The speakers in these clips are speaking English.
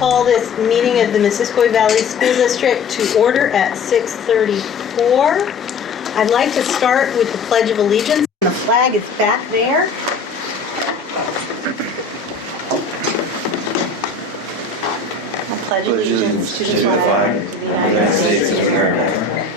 call this meeting of the Missisquoi Valley School District to order at 6:34. I'd like to start with the Pledge of Allegiance. The flag is back there. I pledge allegiance to the flag of the United States of America,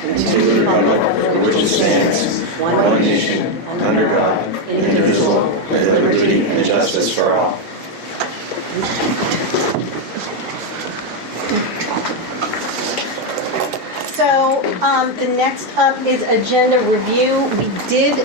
and to the republic for which it stands, one nation, under God, indivisible, with liberty and justice for all. So the next up is agenda review. We did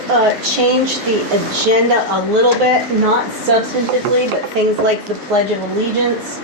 change the agenda a little bit, not substantively, but things like the Pledge of Allegiance.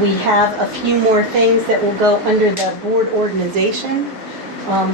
We have a few more things that will go under the board organization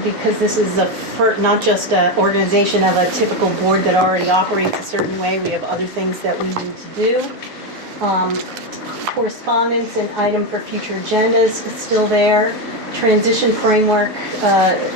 because this is not just an organization of a typical board that already operates a certain way. We have other things that we need to do. Correspondence and item for future agendas is still there. Transition framework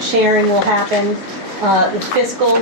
sharing will happen. The fiscal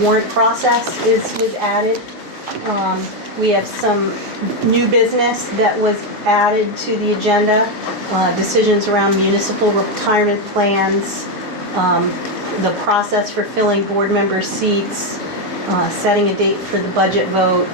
warrant process was added. We have some new business that was added to the agenda. Decisions around municipal retirement plans, the process for filling board member seats, setting a date for the budget vote,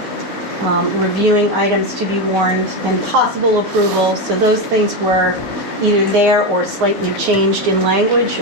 reviewing items to be warned, and possible approval. So those things were either there or slightly changed in language.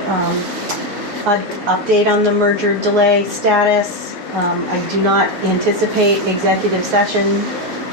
Update on the merger delay status. I do not anticipate executive session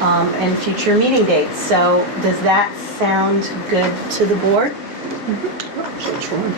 and future meeting dates. So does that sound good to the board? Sounds fine.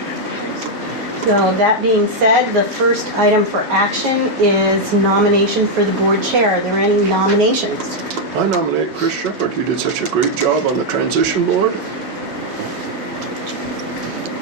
So that being said, the first item for action is nomination for the board chair. Are there any nominations? I nominate Chris Shepherd. He did such a great job on the transition board.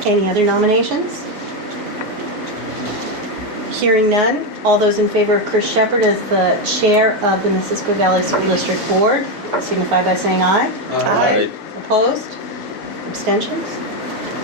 Any other nominations? Hearing none, all those in favor of Chris Shepherd as the chair of the Missisquoi Valley School District Board signify by saying aye. Aye. Opposed? Abstentions?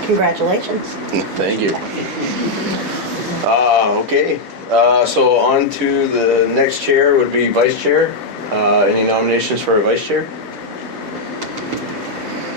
Congratulations. Thank you. Okay, so on to the next chair would be vice chair. Any nominations for a vice chair?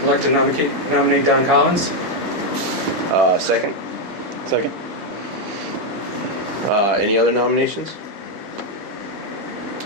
I'd like to nominate Don Collins. Second. Second. Any other nominations?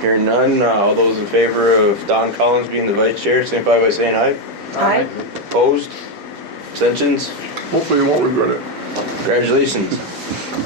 Hearing none, all those in favor of Don Collins being the vice chair, signify by saying aye. Aye. Opposed? Abstentions? Hopefully you won't regret it. Congratulations.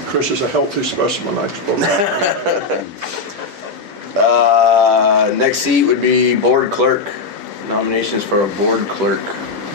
Chris is a healthy specimen, I suppose. Next seat would be board clerk. Nominations for a board clerk.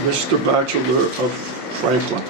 Mr. Batchelor of Franklin.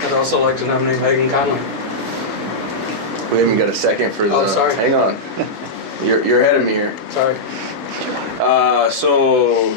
I'd also like to nominate Megan Conley. We haven't got a second for the... Oh, sorry. Hang on. You're ahead of me here. Sorry. So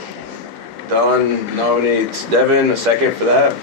Don nominates Devin, a second for that.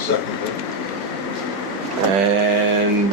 Second. And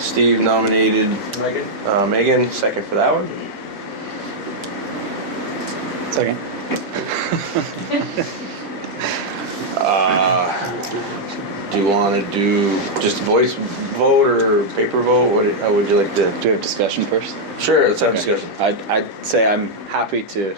Steve nominated Megan. Megan, second for that one. Second. Do you want to do just voice vote or paper vote? How would you like to? Do we have discussion first? Sure, let's have Okay. discussion. I'd say I'm happy to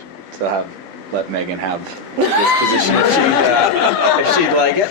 let Megan have this position if she'd like it.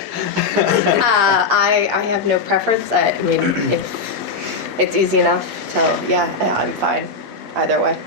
I have no preference. I mean, if it's easy enough, so yeah, I'm fine either way.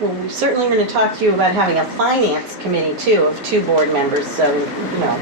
Well, we certainly are going to talk to you about having a finance committee too of 2 board members, so, you know,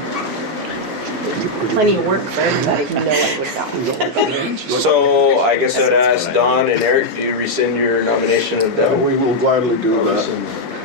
plenty of work for everybody to know what we're doing. So I guess I'd ask Don and Eric, do you rescind your nomination of Devin? We will gladly do that.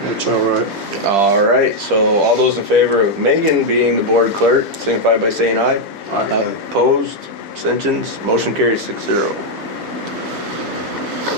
It's all right. All right, so all those in favor of Megan being the board clerk, signify by saying aye. Aye. Opposed, abstentions, motion carries 6-0.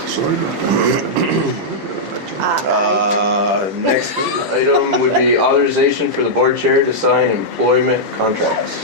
Sorry about that. Next item would be authorization for the board chair to sign employment contracts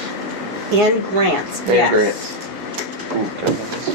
And grants, and yes. grants.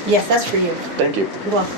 Yes, that's for you. Thank you. You're welcome.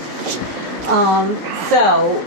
So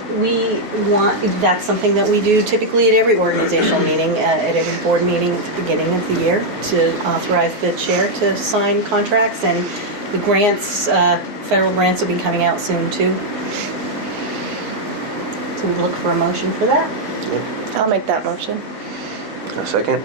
that's something that we do typically at every organizational meeting, at every board meeting at the beginning of the year, to authorize the chair to sign contracts, and the grants, federal grants will be coming out soon too. So we'd look for a motion for that. I'll make that motion. A second?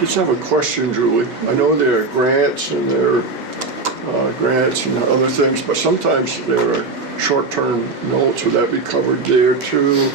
Just have a question, Julie. I know there are grants and there are grants and other things, but sometimes there are short-term notes. Would that be covered there too?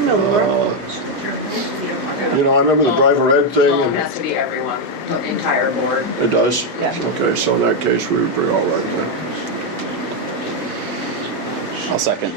No, Laura. You know, I remember the driver ed thing It and has to be everyone, the entire board. it does? Yeah. Okay, so in that case, we would be all right then. I'll second.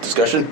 Discussion?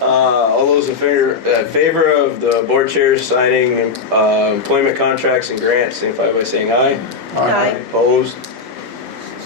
All those in favor of the board chairs signing employment contracts and grants, signify by saying aye. Aye. Opposed?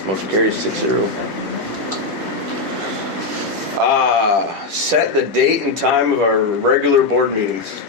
Motion carries 6-0. Set the date and time of our regular board meetings.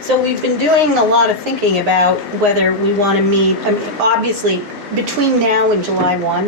So we've been doing a lot of thinking about whether we want to meet, I mean, obviously, between now and July 1,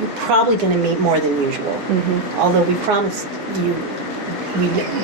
we're probably going to meet more than usual. Although we promised you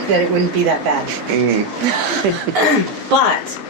that it wouldn't be that bad. But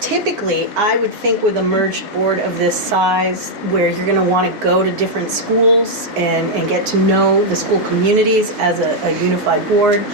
typically, I would think with a merged board of this size, where you're going to want to go to different schools and get to know the school communities as a unified board,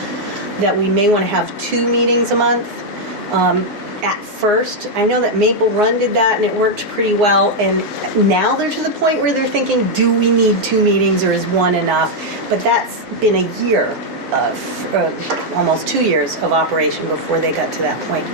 that we may want to have 2 meetings a month. At first, I know that Maple Run did that and it worked pretty well, and now they're to the point where they're thinking, do we need 2 meetings or is 1 enough? But that's been a year, almost 2 years of operation before they got to that point.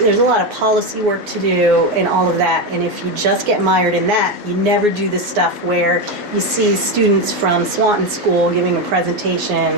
There's a lot of policy work to do and all of that, and if you just get mired in that, you never do the stuff where you see students from Swanton School giving a presentation,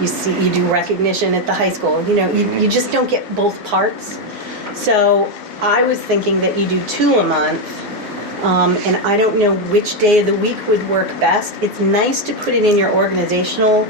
you do recognition at the high school, you just don't get both parts. So I was thinking that you do 2 a month, and I don't know which day of the week would work best. It's nice to put it in your organizational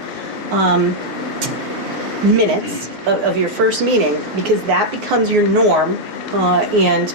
minutes of your first meeting, because that becomes your norm, and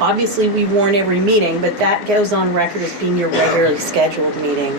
obviously we warn every meeting, but that goes on record as being your regularly scheduled meeting.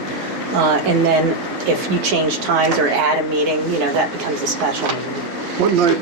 And then if you change times or add a meeting, that becomes a special meeting. What night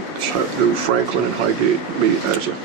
do Franklin and Highgate meet as a?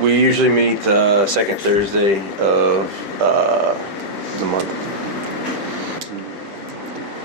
We usually meet second Thursday of the month.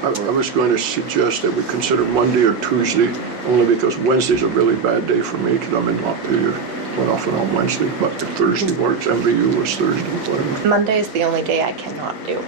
I was going to suggest that we consider Monday or Tuesday, only because Wednesday's a really bad day for me because I'm in Montpelier quite often on Wednesday, but if Thursday works, MVU was Thursday, whatever. Monday is the only day I cannot do.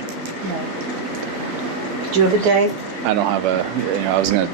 Do you have a day? I don't have I was gonna,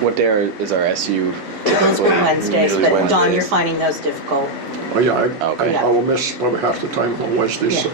what day is our SU? Those were Wednesdays, Usually but Dawn, Wednesdays. you're finding those difficult. Oh, yeah, Okay. I will miss probably half the time on Wednesdays. so-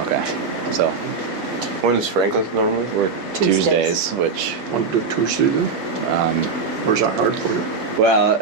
Okay, so When is Franklin's normally? we're Tuesdays. Tuesdays, which, Want to do Tuesday then? Or is that hard for you? well,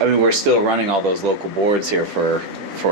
I mean, we're still running all those local boards here for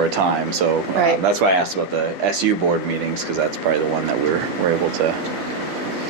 a time, so Right. that's why I asked about the SU board meetings, because that's probably the one that we're able to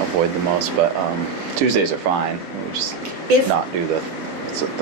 avoid the most, but Tuesdays are fine. We just If- not do the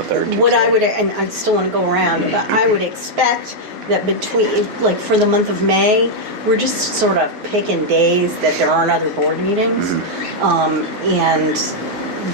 third Tuesday. What I would, and I still want to go around, but I would expect that between, like for the month of May, we're just sort of picking days that there aren't other board meetings. And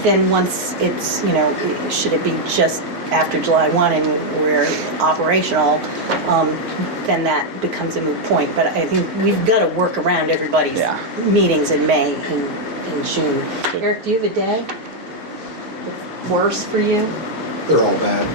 then once it's, should it be just after July 1 and we're operational, then that becomes a moot point. But I think we've got to work around everybody's Yeah. meetings in May and in June. Good. Eric, do you have a day that's worse for you? They're all bad.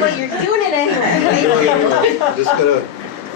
But you're doing it anyway. Just gotta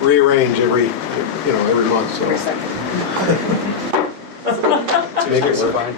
rearrange every month, so make it work. Fine.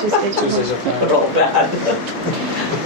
Tuesdays. are fine. They're all bad.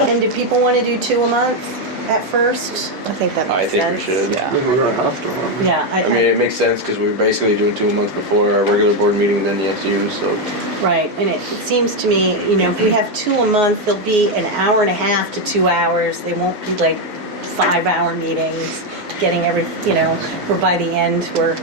And do people want to do 2 a month at first? I think that I makes think sense. we should. Yeah. Then we're gonna have to, huh? Yeah, I mean, it makes sense because we're basically doing 2 a month before our regular board meeting, then the SU, so. right. And it seems to me, if we have 2 a month, they'll be an hour and a half to 2 hours. They won't be like 5-hour meetings, getting where by the end, we're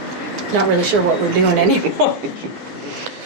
not really sure what we're doing anymore.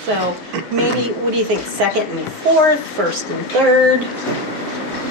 So maybe, what do you think, 2nd and 4th, 1st and 3rd?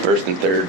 First and third.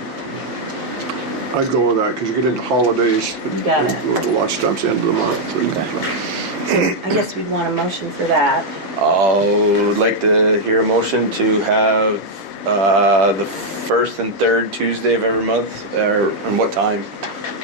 I'd go with that, because you get into holidays. Got it. A lot of times the end of the month. I guess we'd want a motion for that. I would like to hear a motion to have the first and third Tuesday of every month, and what time?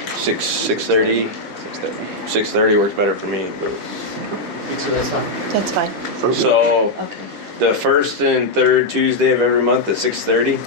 6:30? 6:30. 6:30 works better for me. But. Me too, that's fine. That's fine. So Okay. the first and third Tuesday of every month at 6:30.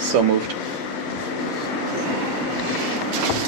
So moved.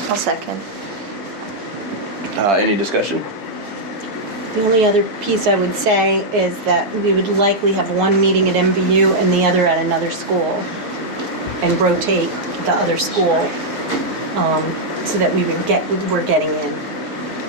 I'll second. Any discussion? The only other piece I would say is that we would likely have one meeting at MVU and the other at another school, and rotate the other school, so that we're getting in.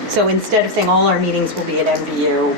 So instead of saying all our meetings will be at MVU,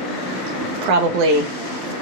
probably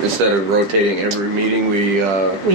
Instead of rotating every meeting, we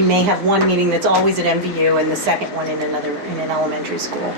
may have one meeting that's always at MVU and the second one in an elementary school,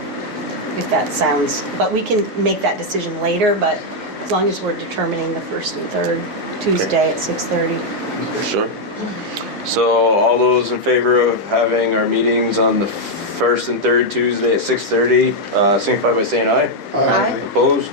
if that sounds, but we can make that decision later, but as long as we're determining the first and third Tuesday at 6:30. Sure. So all those in favor of having our meetings on the first and third Tuesday at 6:30, signify by saying aye. Aye. Opposed?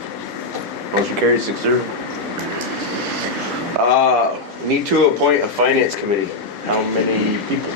Motion carries 6-0. Need to appoint a finance committee. How many people?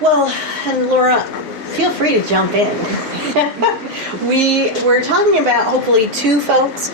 Well, and Laura, feel free to jump in. We were talking about hopefully two folks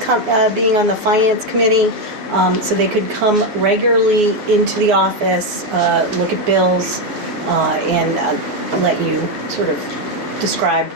being on the finance committee, so they could come regularly into the office, look at bills, and let you sort of describe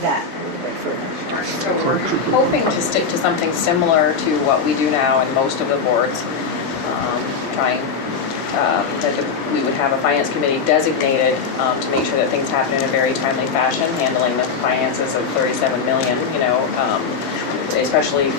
that a little bit further. So we're hoping to stick to something similar to what we do now in most of the boards. Trying that we would have a finance committee designated to make sure that things happen in a very timely fashion, handling the finances of 37 million, especially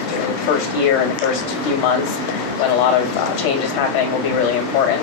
first year and the first few months when a lot of changes happening will be really important.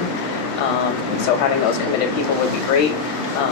So having those committed people would be great.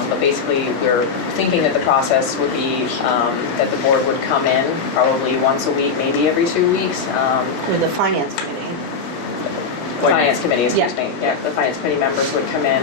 But basically, we're thinking that the process would be that the board would come in probably once a week, maybe every 2 weeks. With the finance committee. The finance committee, excuse Yeah. me. Yeah, the finance committee members would come in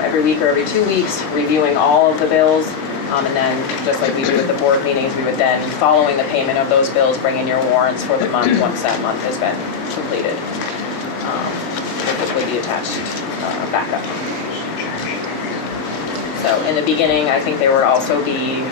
every week or every 2 weeks, reviewing all of the bills. And then, just like we do with the board meetings, we would then, following the payment of those bills, bring in your warrants for the month once that month has been completed. Which would be attached backup. So in the beginning, I think there would also be,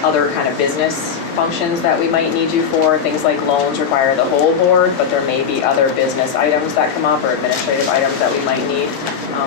other kind of business functions that we might need you for. Things like loans require the whole board, but there may be other business items that come up or administrative items that we might need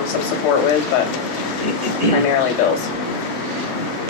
some support with, but primarily bills.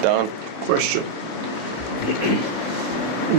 Don? Question.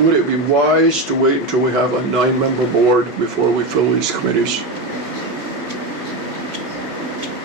Would it be wise to wait until we have a 9-member board before we fill these committees?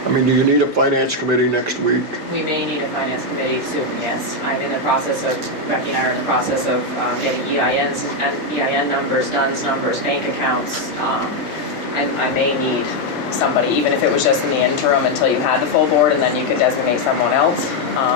I mean, do you need a finance committee next week? We may need a finance committee soon, yes. I'm in the process of, Becky and I are in the process of getting EINs and EIN numbers, DUNS numbers, bank accounts. I may need somebody, even if it was just in the interim until you had the full board and then you could designate someone else.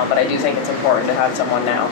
But I do think it's important to have someone now.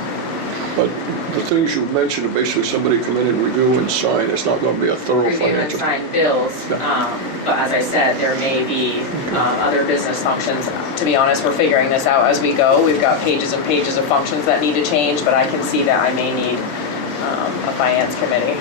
But the things you mentioned are basically somebody come in and review and sign. It's not going to be a thorough Review and financial. sign bills, but as I said, there may be other business functions. To be honest, we're figuring this out as we go. We've got pages and pages of functions that need to change, but I can see that I may need a finance committee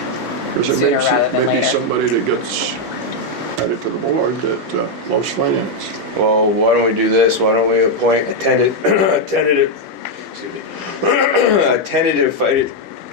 Because sooner it rather than may be later. somebody that gets added to the board that loves finance. Well, why don't we do this? Why don't we appoint a tentative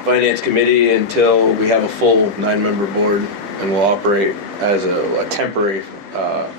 finance committee until we have a full 9-member board, and we'll operate as a temporary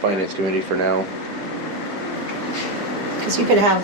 finance committee for now. Because you could have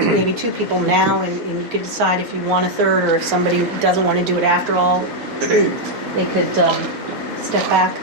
maybe 2 people now, and you could decide if you want a third, or if somebody doesn't want to do it after all, they could step back.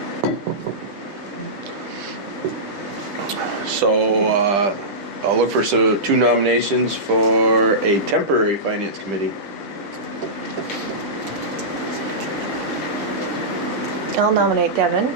So I'll look for 2 nominations for a temporary finance committee. I'll nominate Devin.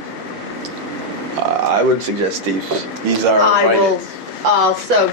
I would suggest Steve. He's our I will finance. also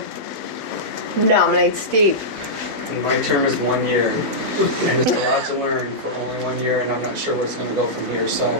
nominate Steve. And my term is 1 year, and it's a lot to learn for only 1 year, and I'm not sure where it's gonna go from here, so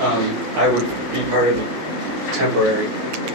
I would be part of the temporary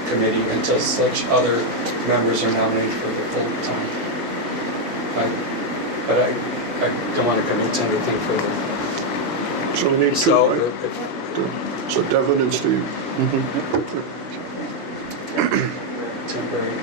committee until such other members are nominated for the full time. But I don't want to commit to anything further. So we need 2, So, right? So Devin and Steve. temporary.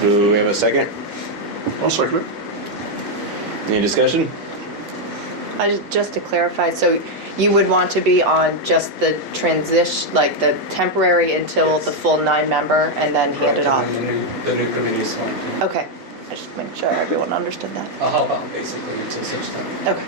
Do we have a second? I'll second it. Any discussion? Just to clarify, so you would want to be on just the transition, like the temporary until the full 9-member and then hand it off? Correct, and then the new committee is sworn in. Okay, I just make sure everyone understood that. I'll help out basically until such time. Okay.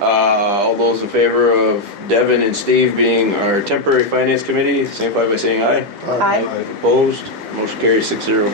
All those in favor of Devin and Steve being our temporary finance committee, signify by saying aye. Aye. Opposed? Motion carries 6-0.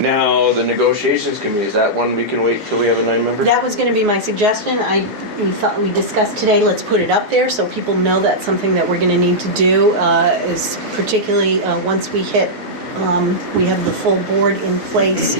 Now, the negotiations committee, is that one we can wait till we have a 9-member? That was gonna be my suggestion. We thought we discussed today, let's put it up there so people know that's something that we're gonna need to do, is particularly, once we hit, we have the full board in place.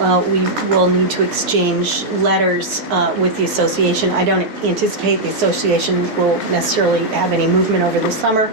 We will need to exchange letters with the association. I don't anticipate the association will necessarily have any movement over the summer,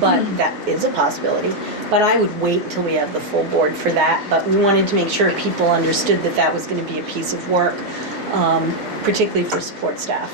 but that is a possibility. But I would wait until we have the full board for that. But we wanted to make sure people understood that that was going to be a piece of work, particularly for support staff.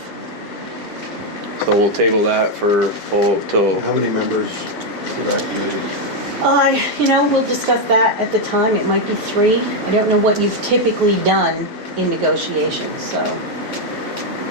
So we'll table that for full till, How many members do that committee? We'll discuss that at the time. It might be 3. I don't know what you've typically done in negotiations, so.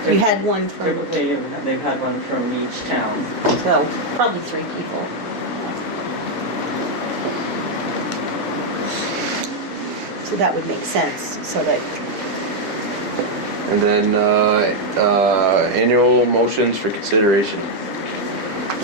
You had one from, Typically, they've had one from each town. so probably 3 people. So that would make sense, so that, and then annual motions for consideration.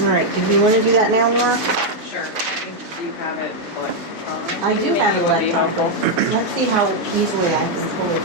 all right, do we want to do that now, Laura? Sure, I think you have it electronic. I do have it Maybe it would be helpful. Let's see how easily I can pull it.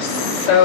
So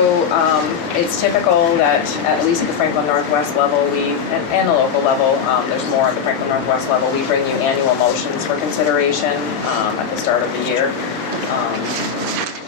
it's typical that, at least at the Franklin Northwest level, and the local level, there's more at the Franklin Northwest level, we bring you annual motions for consideration at the start of the year.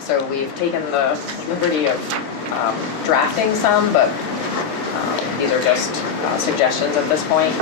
So we've taken the liberty of drafting some, but these are just suggestions at this point.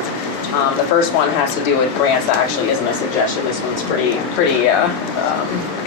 The first one has to do with grants. That actually isn't a suggestion. This one's pretty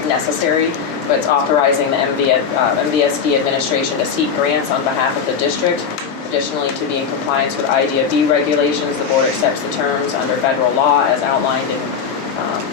necessary. But it's authorizing the MVSD administration to seek grants on behalf of the district. Additionally, to be in compliance with IDFD regulations, the board accepts the terms under federal law as outlined in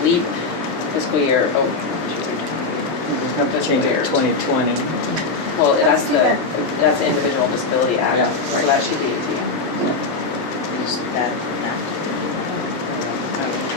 LEAP fiscal year. We have to change it to 2020. Well, that's the Individual Disability Act. Yeah. So that should be it.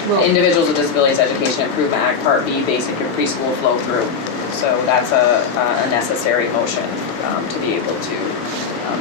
Well, Individuals with Disabilities Education Improvement Act, Part B, basic and preschool flow through. So that's a necessary motion to be able to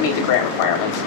meet the grant requirements.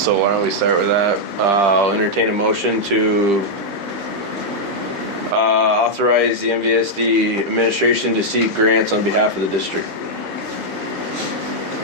So why don't we start with that? I'll entertain a motion to authorize the MVSD administration to seek grants on behalf of the district.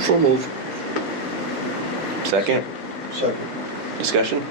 So moved. Second, Second. discussion?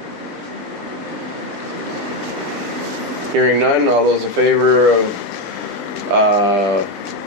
Hearing none, all those in favor of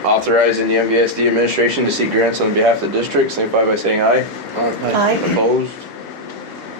authorizing the MVSD administration to seek grants on behalf of the district, signify by saying aye. Aye. Opposed?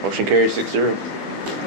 Motion carries 6-0.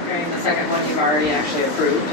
Okay, and the second one you've already actually approved.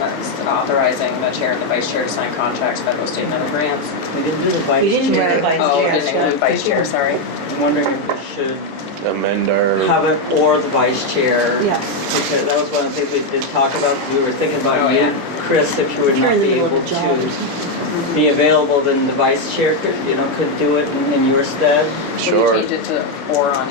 That's authorizing the chair and the vice chair to sign contracts, federal, state, and other grants. We didn't do the vice We didn't do the chair. vice Oh, chair. didn't include vice chair, sorry. I'm wondering if we should Amend our, have it or the vice chair. Yeah. Because that was one of the things we did talk about. We were thinking Oh, about yeah. you, Chris, if you would If you're not in the be middle able of a job or to something. be available, then the vice chair could, could do it in your stead. sure. We changed it to or on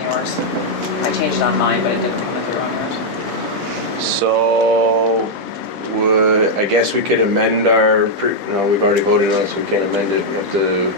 yours. I changed it on mine, but it didn't come through on yours. So, I guess we could amend our, no, we've already voted on it, so we can't amend it. We have to,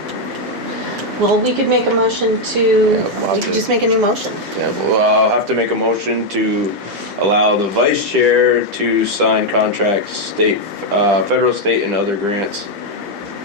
Well, we could make a motion to, Yeah, we'll have you could to- just make a new motion. yeah, well, I'll have to make a motion to allow the vice chair to sign contracts, federal, state, and other grants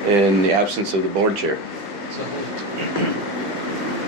in the absence of the board chair.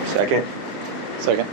Second, Second?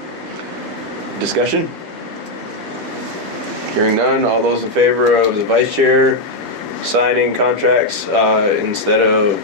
discussion? Hearing none, all those in favor of the vice chair signing contracts instead of,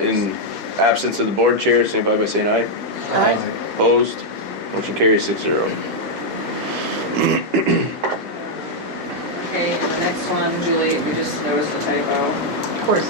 in absence of the board chair, signify by saying aye. Aye. Opposed? Motion carries 6-0. Okay, and the next one, Julie, we just noticed a typo. Of course.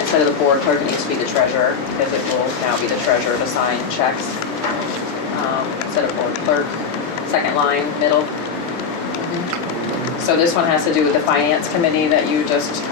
Instead of the board clerk, it needs to be the treasurer, because it will now be the treasurer to sign checks. Instead of board clerk, second line, middle. So this one has to do with the finance committee that you just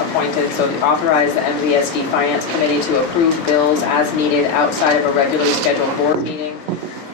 appointed. So authorize the MVSD finance committee to approve bills as needed outside of a regularly scheduled board meeting,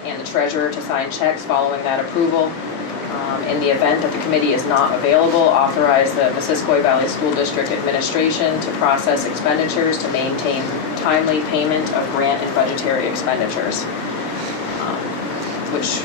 and the treasurer to sign checks following that approval. In the event that the committee is not available, authorize the Missisquoi Valley School District Administration to process expenditures to maintain timely payment of grant and budgetary expenditures, which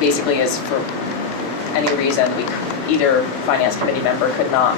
basically is for any reason either finance committee member could not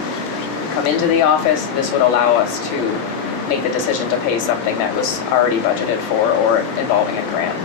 come into the office. This would allow us to make the decision to pay something that was already budgeted for or involving a grant.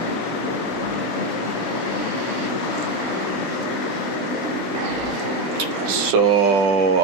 So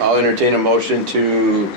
I'll entertain a motion to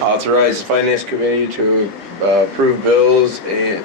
authorize the finance committee to approve bills and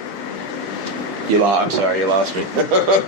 I'm sorry, you lost me. Well,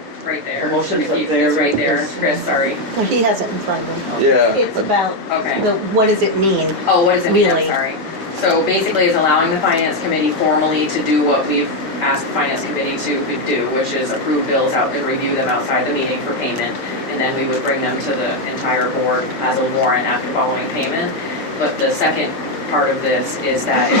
right there. The motion's up It's there. right there, Chris, sorry. Well, he has it in front of him. Yeah. It's about Okay. what does it mean? Oh, what does it mean? I'm Really? sorry. So basically, it's allowing the finance committee formally to do what we've asked the finance committee to do, which is approve bills out and review them outside the meeting for payment. And then we would bring them to the entire board as a warrant after following payment. But the second part of this is that if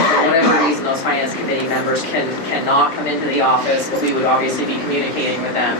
for whatever reason those finance committee members cannot come into the office, but we would obviously be communicating with them,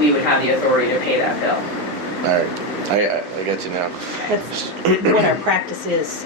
we would have the authority to pay that bill. All right, I got you now. That's what our practice is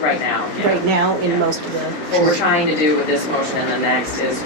Right now. yeah. right now in most of the. What we're trying to do with this motion and the next is,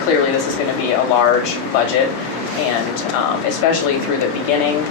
clearly this is gonna be a large budget, and especially through the beginning,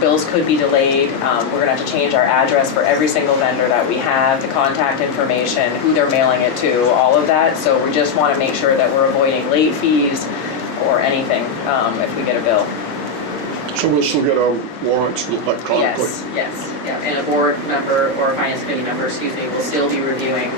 bills could be delayed. We're gonna have to change our address for every single vendor that we have, the contact information, who they're mailing it to, all of that. So we just wanna make sure that we're avoiding late fees or anything if we get a bill. So we'll still get our warrants electronically? Yes, yeah, and a board member or a finance committee member, will still be reviewing.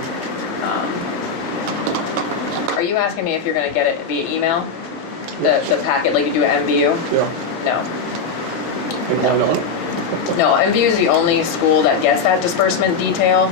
Are you asking me if you're gonna get it via email? The packet like you do at MVU? Yeah, No. and why not? No, MVU is the only school that gets that disbursement detail.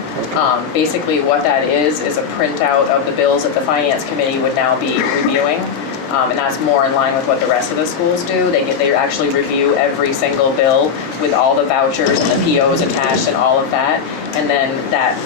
Basically what that is a printout of the bills that the finance committee would now be reviewing. And that's more in line with what the rest of the schools do. They actually review every single bill with all the vouchers and the POs attached and all of that. And then that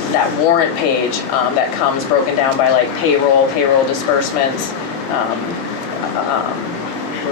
warrant page that comes broken down by like payroll disbursements, what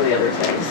are the other things?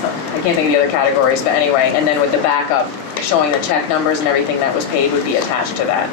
I can't think of the other categories, but anyway, and then with the backup showing the check numbers and everything that was paid would be attached to that.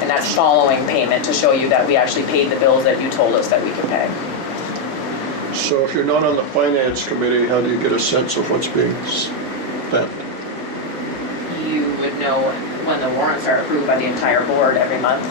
And that's following payment to show you that we actually paid the bills that you told us that we could pay. So if you're not on the finance committee, how do you get a sense of what's being spent? You would know when the warrants are approved by the entire board every month.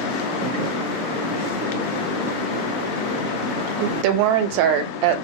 The warrants are at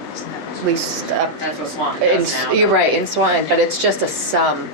least up. That's what Swan does now. You're right, in Swan, but it's just a sum.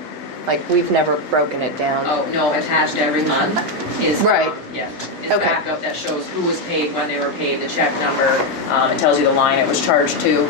Like, we've never broken it down. Oh, no, attached every month is. Right. Yeah, it's Okay. backup that shows who was paid, when they were paid, the check number, it tells you the line it was charged to,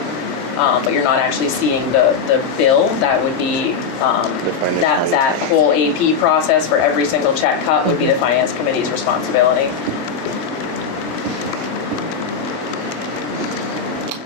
but you're not actually seeing the bill. That would be, finance that whole AP process for every single check cut would be the finance committee's responsibility.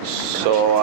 So,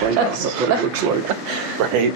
Find out what it looks like. right.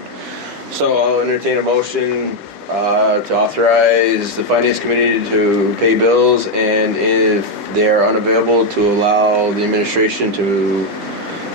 So I'll entertain a motion to authorize the finance committee to pay bills, and if they're unavailable, to allow the administration to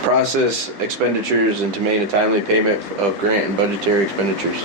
process expenditures and to make a timely payment of grant and budgetary expenditures.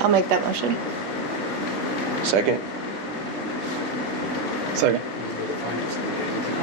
I'll make that motion. Second? Second.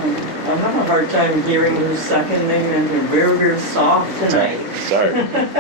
I have a hard time hearing who's seconding, and you're very, very soft tonight. Sorry.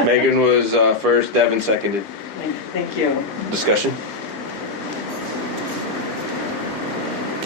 Megan was first, Devin seconded. Thank you. Discussion?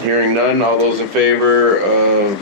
Hearing none, all those in favor of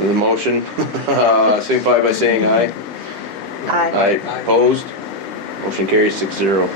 the motion, signify by saying aye. Aye. Aye. Opposed? Motion carries 6-0.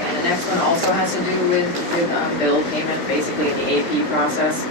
And the next one also has to do with bill payment, basically the AP process.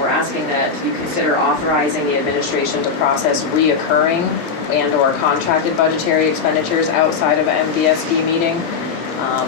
We're asking that you consider authorizing the administration to process reoccurring and/or contracted budgetary expenditures outside of an MVSD meeting.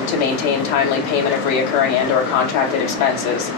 to maintain timely payment of reoccurring and/or contracted expenses.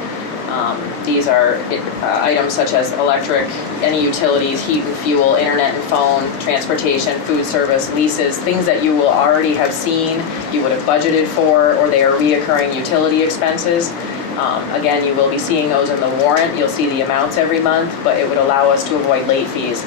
These are items such as electric, any utilities, heat and fuel, internet and phone, transportation, food service, leases, things that you will already have seen, you would have budgeted for, or they are reoccurring utility expenses. Again, you will be seeing those in the warrant. You'll see the amounts every month, but it would allow us to avoid late fees.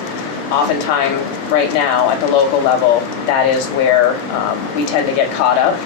Oftentimes, right now, at the local level, that is where we tend to get caught up.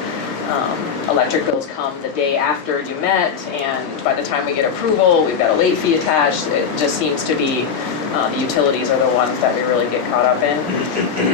Electric bills come the day after you met, and by the time we get approval, we've got a late fee attached. It just seems to be the utilities are the ones that we really get caught up in.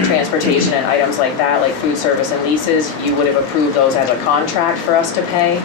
Transportation and items like that, like food service and leases, you would have approved those as a contract for us to pay.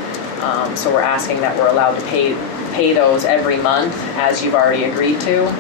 So we're asking that we're allowed to pay those every month as you've already agreed to,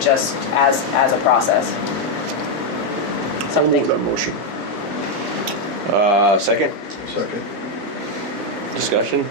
just as a process. I'll move that motion. Second, Second. discussion?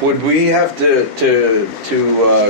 Would we have to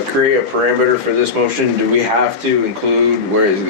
create a parameter for this motion? Do we have to include where is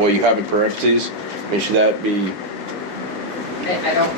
what you have in parentheses? I mean, should that be? I don't,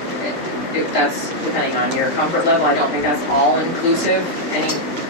if that's depending on your comfort level, I don't think that's all inclusive.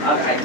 I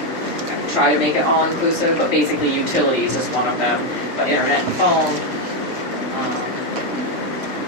try to make it all inclusive, but basically utilities is one of them. But internet and phone,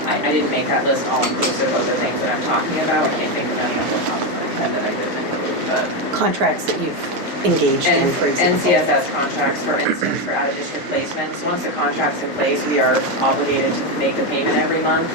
I didn't make that list all inclusive of the things that I'm talking about. I can't think of any of the top of my head that I didn't include, but. Contracts that you've engaged in, for example. NCSS contracts, for instance, for out-of-district placements. Once the contract's in place, we are obligated to make the payment every month.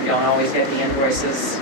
We don't always get the invoices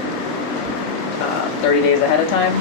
30 days ahead of time.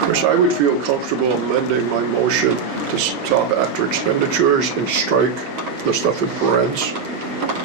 Chris, I would feel comfortable amending my motion to stop after expenditures and strike the stuff in parentheses,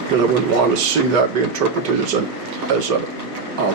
because I wouldn't want to see that be interpreted as a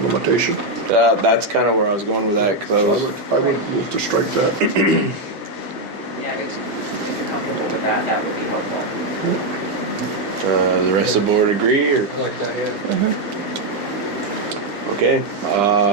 limitation. That's kind of where I was going with that, because I would move to strike that. Yeah, if you're comfortable with that, that would be helpful. the rest of the board agree, or? I like that, yeah. Okay,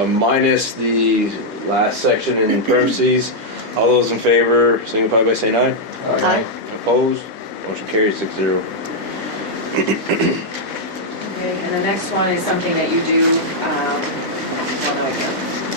minus the last section in parentheses. All those in favor signify by saying aye. Aye. Opposed? Motion carries 6-0. Okay, and the next one is something that you do,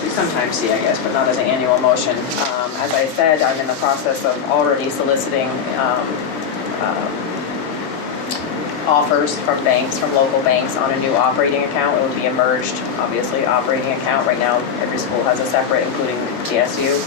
you sometimes see, I guess, but not as an annual motion. As I said, I'm in the process of already soliciting offers from banks, from local banks on a new operating account. It would be a merged, obviously, operating account. Right now, every school has a separate, including TSU.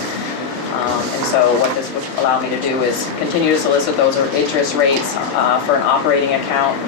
And so what this would allow me to do is continue to solicit those interest rates for an operating account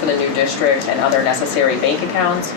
for the new district and other necessary bank accounts.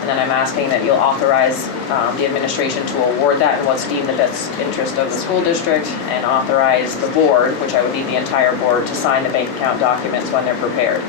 And then I'm asking that you'll authorize the administration to award that in what's deemed the best interest of the school district, and authorize the board, which I would need the entire board, to sign the bank account documents when they're prepared.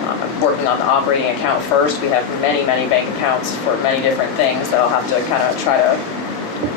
I'm working on the operating account first. We have many, many bank accounts for many different things that I'll have to kind of try to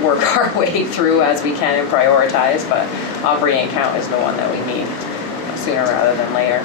work our way through as we can and prioritize, but operating account is the one that we need sooner rather than later.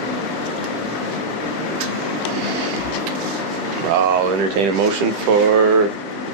I'll entertain a motion for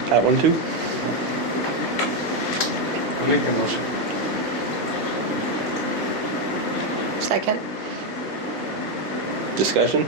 that one too. I'll make the motion. Second. Discussion?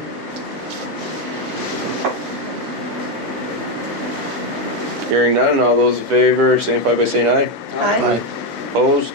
Hearing none, all those in favor signify by saying aye. Aye. Opposed?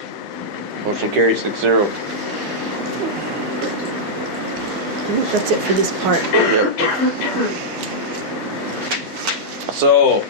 Motion carries 6-0. That's it for this part. So,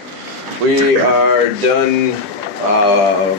we are done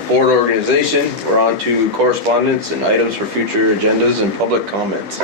board organization. We're on to correspondence and items for future agendas and public comments.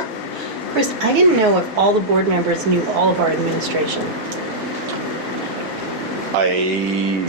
Chris, I didn't know if all the board members knew all of our administration. Why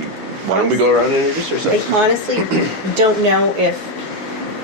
don't we go around and introduce I ourselves? honestly don't know if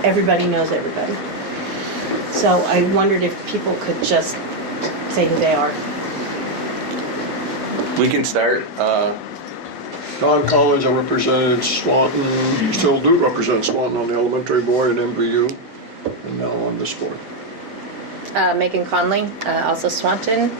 everybody knows everybody. So I wondered if people could just say who they are. We can start. Don Collins, I represented Swanton, still do represent Swanton on the elementary board and MVU, and now on this board. Megan Conley, also Swanton.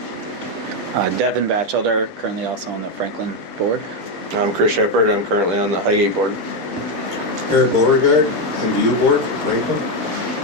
Devin Batchelder, currently also on the Franklin board. I'm Chris Shepard. I'm currently on the Highgate board. Eric Beauregard, MVU board, Franklin.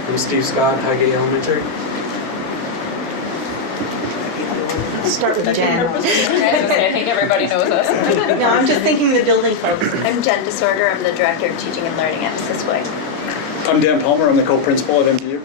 I'm Steve Scott, Highgate Elementary. Start with Jen. I think everybody knows us. No, I'm just thinking the building folks. I'm Jen Disorder. I'm the Director of Teaching and Learning at Assistway. I'm Dan Palmer, I'm the co-principal at MDU.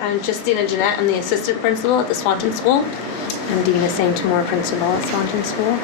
I'm Justina Jeanette. I'm the Assistant Principal at the Swanton School. I'm Dina Saintamore, principal at Swanton School.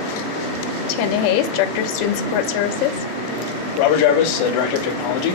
Tanya Hayes, Director of Student Support Services. Robert Jarvis, Director of Technology.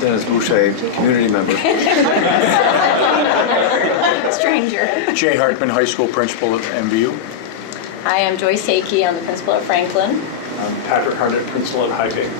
Dennis Boucher, community member. Stranger. Jay Hartman, High School Principal at MVU. Hi, I'm Joyce Hakey. I'm the Principal at Franklin. I'm Patrick Harnett, Principal at Highgate.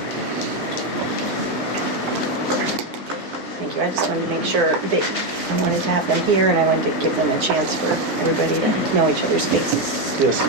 Thank you. I just wanted to make sure that I wanted to have them here and I wanted to give them a chance for everybody to know each other's faces. Yes.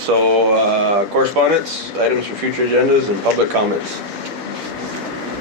So, correspondence, items for future agendas, and public comments.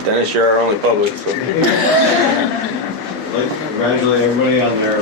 Dennis, you're our only public, so. I'd like to congratulate everybody on their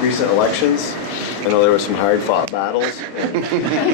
recent elections. I know there were some hard-fought battles, and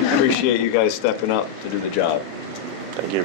appreciate you guys stepping up to do the job. Thank you.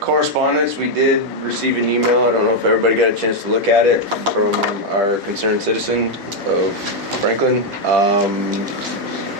Correspondence, we did receive an email, I don't know if everybody got a chance to look at it, from our concerned citizen of Franklin.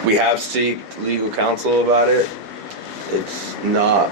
We have sought legal counsel about it. It's not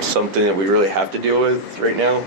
something that we really have to deal with right now.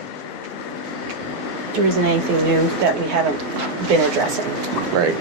There isn't anything new that we haven't been addressing. Right.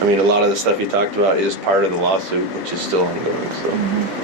I mean, a lot of the stuff you talked about is part of the lawsuit, which is still ongoing, so.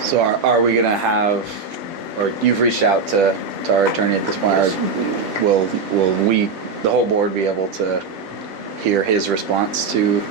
So are we gonna have, or you've reached out to our attorney at this point, or will we, the whole board, be able to hear his response to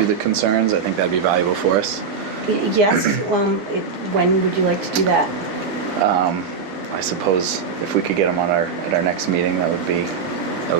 the concerns? I think that'd be valuable for us. Yes, when would you like to do that? I suppose if we could get him on at our next meeting, that would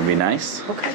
be nice. Okay.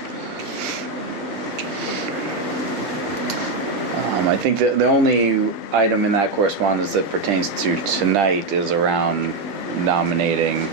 I think that the only item in that correspondence that pertains to tonight is around nominating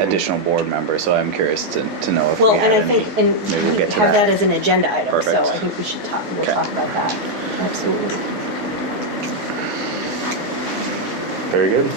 additional board members, so I'm curious to know if Well, we have and I any. think, and maybe we'll we get to have that that. as an agenda item, so Perfect. I think we should we'll Okay. talk about that. Absolutely. Very good.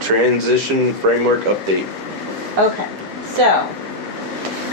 Transition framework update. Okay, so,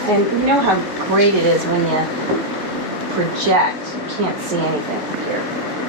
and you know how great it is when you project, you can't see anything up here.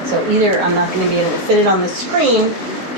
So either I'm not gonna be able to fit it on the screen,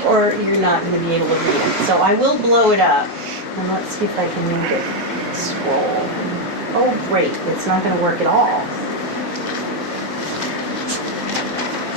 or you're not gonna be able to read it. So I will blow it up, and let's see if I can make it scroll. Oh, great, it's not gonna work at all.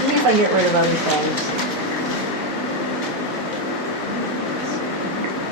Maybe if I get rid of other things.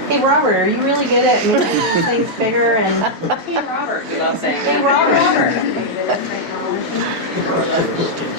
Hey, Robert, are you really good at making things bigger and... Hey, Robert, we love saying Hey, that. Robert.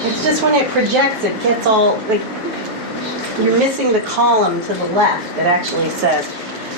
It's just when it projects, it gets all, like, you're missing the column to the left that actually says.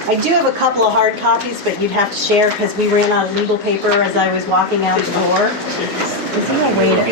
I do have a couple of hard copies, but you'd have to share because we ran out of legal paper as I was walking out the door. Is there a way to...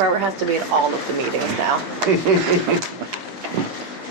Robert has to be at all of the meetings now.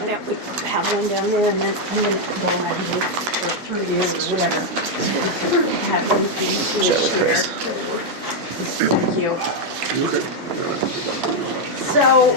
Yeah, we have one down there, and then I'm gonna go ahead and or through you, or whatever. Have one for you to Share with Chris. Thank you. So,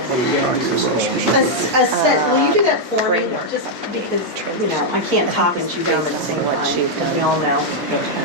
will you do that for me? Just because, you know, I can't talk and chew gum at the same time, we all know.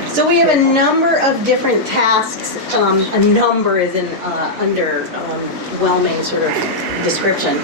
So we have a number of different tasks, a number is in underwhelming sort of description,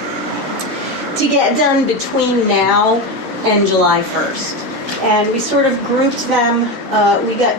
to get done between now and July 1st. And we sort of grouped them, we got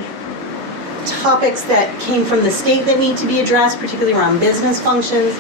topics that came from the state that need to be addressed, particularly around business functions,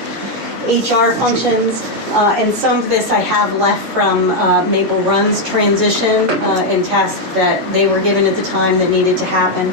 HR functions, and some of this I have left from Maple Run's transition and tasks that they were given at the time that needed to happen.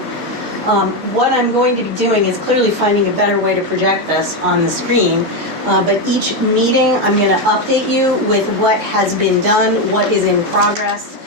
What I'm going to be doing is clearly finding a better way to project this on the screen. But each meeting, I'm going to update you with what has been done, what is in progress.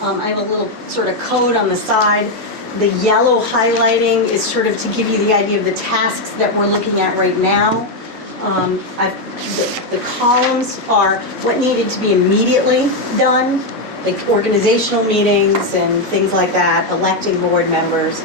I have a little sort of code on the side. The yellow highlighting is sort of to give you the idea of the tasks that we're looking at right now. The columns are what needed to be immediately done, like organizational meetings and things like that, electing board members.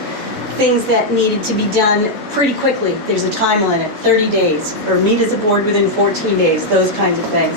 Things that needed to be done pretty quickly. There's a time limit, 30 days, or meet as a board within 14 days, those kinds of things.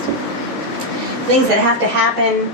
things that have to happen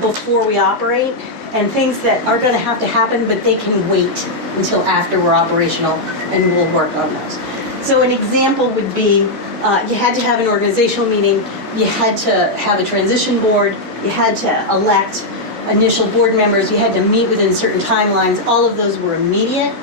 before we operate, and things that are gonna have to happen, but they can wait until after we're operational, and we'll work on those. So an example would be, you had to have an organizational meeting, you had to have a transition board, you had to elect initial board members, you had to meet within certain timelines, all of those were immediate.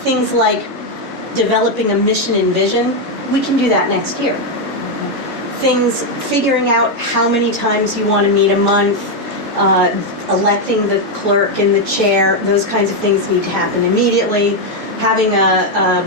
Things like developing a mission and vision, we can do that next year. Things, figuring out how many times you want to meet a month, electing the clerk and the chair, those kinds of things need to happen immediately. Having a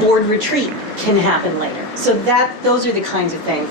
board retreat can happen later. So those are the kinds of things.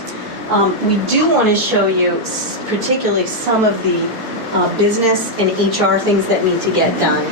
We do want to show you particularly some of the business and HR things that need to get done.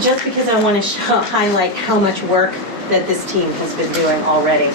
Just because I want to highlight how much work that this team has been doing already.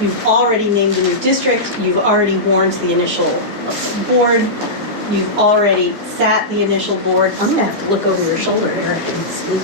You've already named a new district, you've already warned the initial board, you've already sat the initial board. I'm gonna have to look over your shoulder, Eric, and see.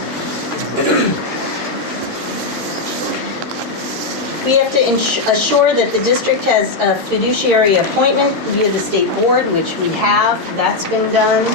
We have to assure that the district has a fiduciary appointment via the state board, which we have, that's been done.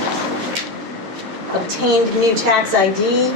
Obtained new tax ID,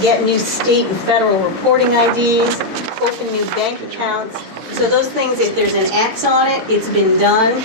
get new state and federal reporting IDs, open new bank accounts. So those things, if there's an X on it, it's been done.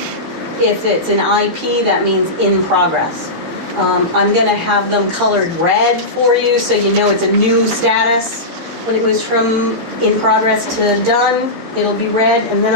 If it's an IP, that means in progress. I'm gonna have them colored red for you so you know it's a new status. When it goes from in progress to done, it'll be red, and then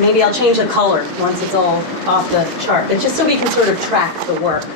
maybe I'll change the color once it's all off the chart, but just so we can sort of track the work.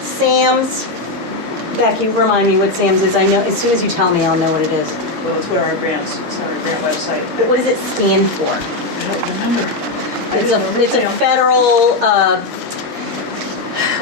SAMS, Becky, remind me what SAMS is. I know, as soon as you tell me, I'll know what it is. Well, it's where our grants, it's on our grant website. But what does it stand for? I don't remember. It's a federal,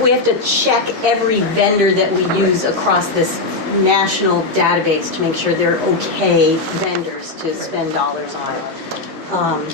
we have to check every vendor that we use across this national database to make sure they're okay vendors to spend dollars on.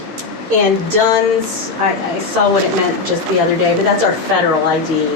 And DUNS, I saw what it meant just the other day, but that's our federal ID.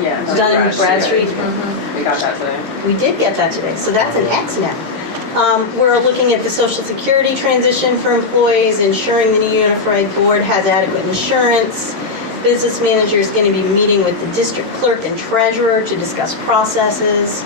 Yeah. Dun and Bradstreet. We got that today. We did get that today, so that's an X now. We're looking at the Social Security transition for employees, ensuring the new unified board has adequate insurance. Business manager is going to be meeting with the district clerk and treasurer to discuss processes.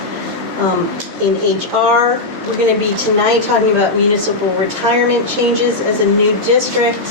In HR, we're going to be tonight talking about municipal retirement changes as a new district.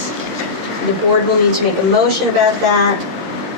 The board will need to make a motion about that.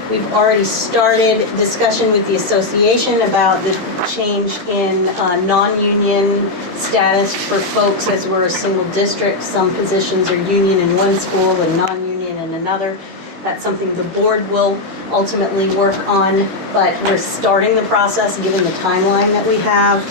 We've already started discussion with the association about the change in non-union status for folks as we're a single district. Some positions are union in one school and non-union in another. That's something the board will ultimately work on, but we're starting the process given the timeline that we have.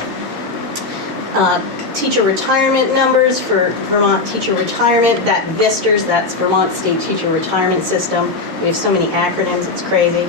Teacher retirement numbers for Vermont teacher retirement, that VISTERS, that's Vermont State Teacher Retirement System. We have so many acronyms, it's crazy.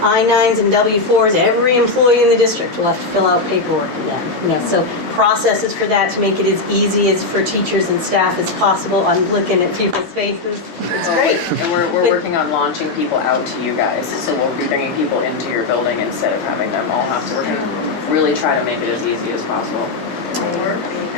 I-9s and W-4s, every employee in the district will have to fill out paperwork again. So processes for that to make it as easy as for teachers and staff as possible. I'm looking at people's faces, it's great. And we're working on launching people out to you guys, so we'll be bringing people into your building instead of having them all have to, we're gonna really try to make it as easy as possible.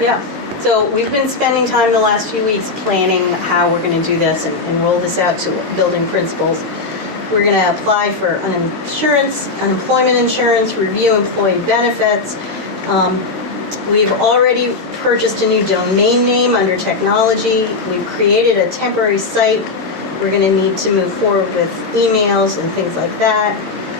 Yeah, so we've been spending time the last few weeks planning how we're gonna do this and roll this out to building principals. We're gonna apply for unemployment insurance, review employee benefits. We've already purchased a new domain name under technology. We've created a temporary site. We're gonna need to move forward with emails and things like that.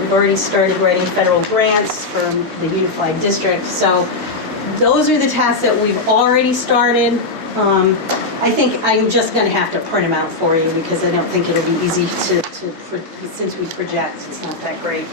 We've already started writing federal grants for the unified district. So those are the tasks that we've already started. I think I'm just going to have to print them out for you because I don't think it'll be easy since we project, it's not that great.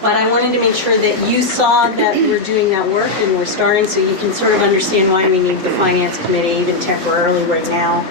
But I wanted to make sure that you saw that we're doing that work and we're starting so you can sort of understand why we need the finance committee even temporarily right now.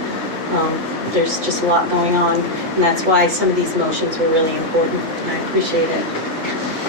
There's just a lot going on and that's why some of these motions were really important and I appreciate it.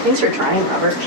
Thanks for trying, Robert.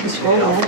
He's scrolling.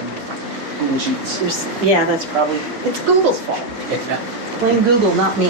Yeah, that's probably, it's Google's fault. Blame Google, not me.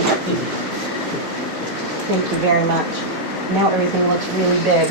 Thank you very much. Now everything looks really big.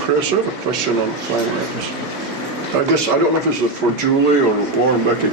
Chris, I have a question on finance. I guess, I don't know if this is for Julie or Lauren, Becky.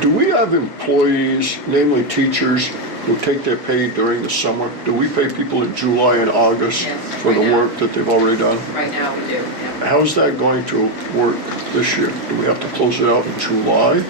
Do we have employees, namely teachers, who take their pay during the summer? Do we pay people in July and August Yes, for the right now. work that they've already done? Right now, we do, yeah. How's that going to work this year? Do we have to close it out in July?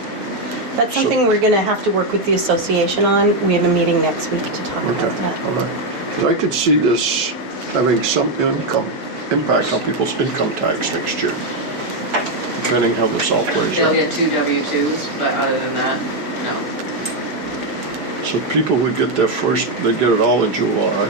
That's something we're gonna have to work with the association on. We have a meeting next week to talk Okay, about that. all right. 'Cause I could see this having some impact on people's income tax next year, depending how this all plays They'll out. get 2 W-2s, but other than that, no. So people would get their first, they get it all in July,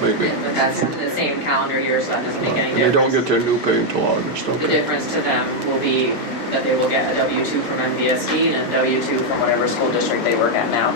maybe. Yeah, but that's the same calendar year, so that doesn't make any And they don't difference. get their new pay until August, The okay. difference to them will be that they will get a W-2 from MVSD and a W-2 from whatever school district they work at now.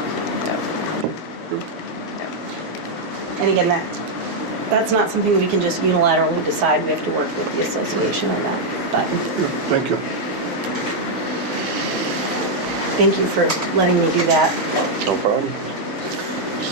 And again, that's not something we can just unilaterally decide. We have to work with the association on that. But Yeah, thank you. thank you for letting me do that. No problem.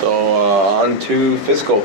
So, on to fiscal.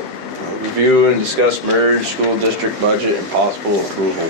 Review and discuss merged school district budget and possible approval.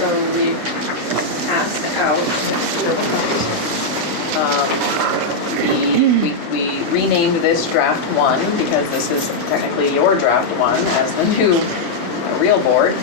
So we passed out, we renamed this draft one because this is technically your draft one as the new real board.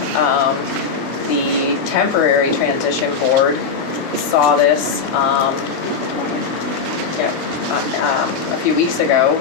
The temporary transition board saw this a few weeks ago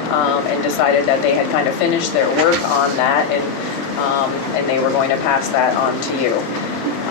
and decided that they had kind of finished their work on that and they were going to pass that on to you.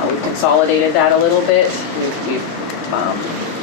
We've consolidated that a little bit. We've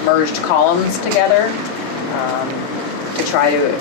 merged columns together to try to,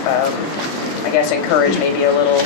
I guess, encourage maybe a little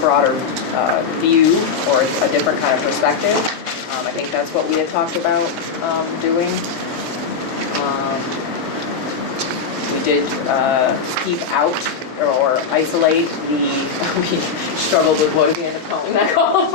broader view or a different kind of perspective. I think that's what we had talked about doing. We did keep out or isolate the, we struggled with what we ended up calling that column.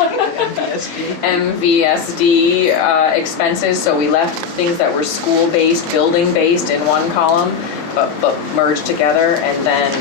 MVSD expenses, so we left things that were school-based, building-based in one column, but merged together, and then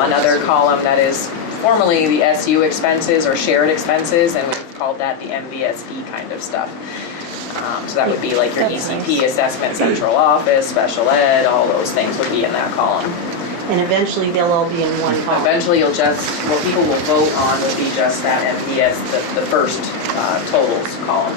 another column that is formerly the SU expenses or shared expenses, and we've called that the MVSD kind of stuff. So that would be like your That's ECP nice. assessment, central office, special ed, all those things would be in that column. And eventually they'll all be in one column. Eventually, you'll just, what people will vote on will be just that MVS, the first totals column.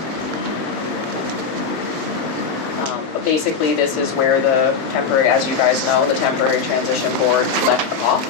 But basically, this is where the temporary, as you guys know, the temporary transition board left off.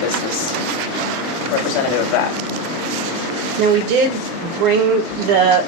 This is representative of that. Now, we did bring the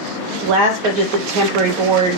last budget the temporary board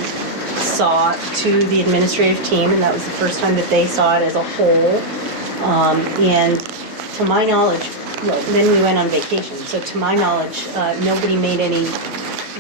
saw to the administrative team, and that was the first time that they saw it as a whole. And to my knowledge, well, then we went on vacation, so to my knowledge, nobody made any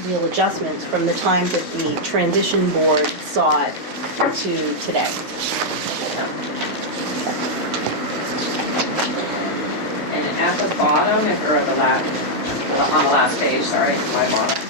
real adjustments from the time that the transition board saw it to today. And at the bottom, if you're at the last, on the last page, sorry, my bottom.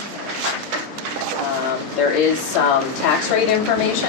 There is some tax rate information.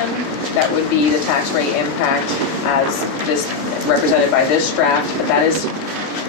That would be the tax rate impact as this, represented by this draft, but that is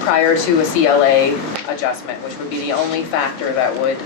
prior to a CLA adjustment, which would be the only factor that would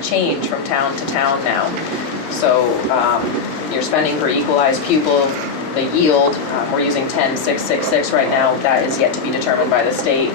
change from town to town now. So your spending per equalized pupil, the yield, we're using 10,666 right now. That is yet to be determined by the state.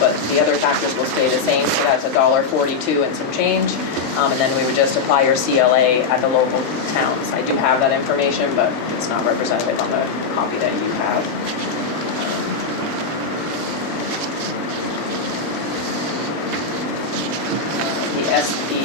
But the other factors will stay the same, so that's $1.42 and some change. And then we would just apply your CLA at the local towns. I do have that information, but it's not representative on the copy that you have.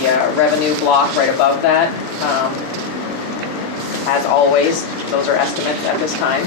The revenue block right above that, as always, those are estimates at this time.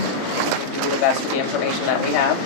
Do the best with the information that we have.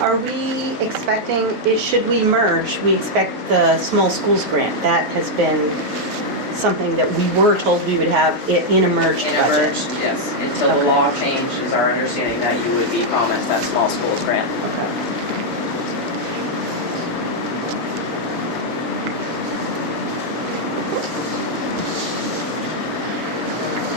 Are we expecting, should we merge, we expect the small schools grant? That has been something that we were told we would have it in a merged In a budget. merged, yes, until the Okay. law changed, is our understanding that you would be comments that small schools grant.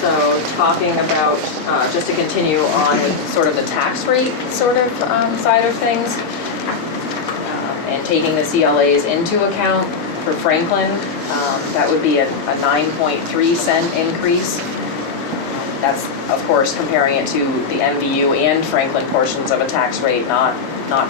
So talking about, just to continue on with sort of the tax rate sort of side of things, taking the CLAs into account for Franklin, that would be a 9.3 cent increase. That's, of course, comparing it to the MVU and Franklin portions of a tax rate, not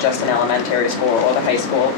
just an elementary school or the high school.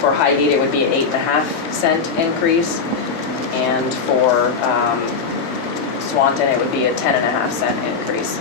For Highgate, it would be an 8.5 cent increase, and for Swanton, it would be a 10.5 cent increase.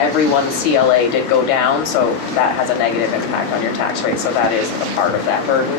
Everyone's CLA did go down, so that has a negative impact on your tax rate, so that is a part of that burden.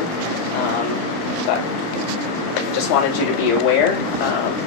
But just wanted you to be aware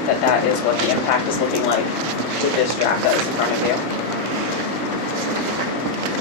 that that is what the impact is looking like with this draft that is in front of you.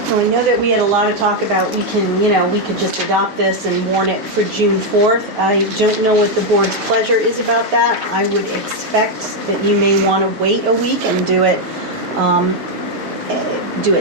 So I know that we had a lot of talk about we could just adopt this and warn it for June 4th. I don't know what the board's pleasure is about that. I would expect that you may want to wait a week and do it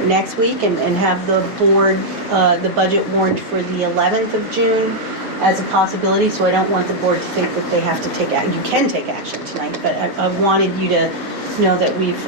next week and have the board, the budget warned for the 11th of June as a possibility. So I don't want the board to think that they have to take action. You can take action tonight, but I wanted you to know that we've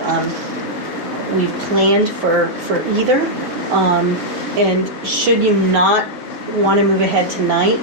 planned for either. And should you not want to move ahead tonight,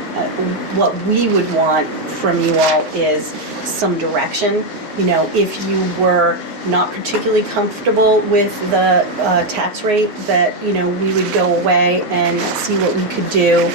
what we would want from you all is some direction. You know, if you were not particularly comfortable with the tax rate, that, you know, we would go away and see what we could do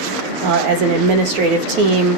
as an administrative team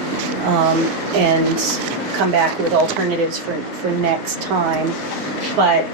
and come back with alternatives for next time. But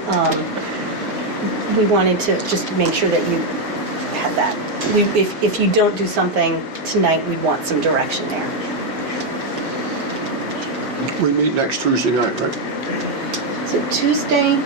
we wanted to just make sure that you had that. If you don't do something tonight, we'd want some direction there. We meet next Tuesday night, right? So Tuesday,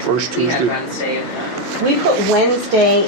First We had Tuesday. Wednesday, we put Wednesday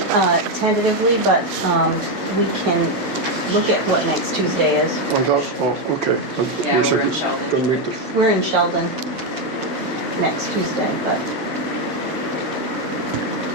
tentatively, but we can look at what next Tuesday is. I thought, oh, okay. Yeah, we're in Sheldon. Gonna meet the, We're in Sheldon next Tuesday, but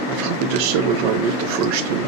I thought we just said we're gonna meet the first and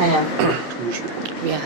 I know. Tuesday. Yeah.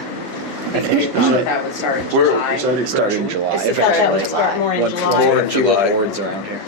that would start in July. Is that Start in exactly? July. I If thought it- that would start more in What- July. More in July. boards around here.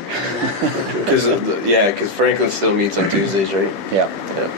Because because Franklin still meets on Tuesdays, right? Yeah. Yeah.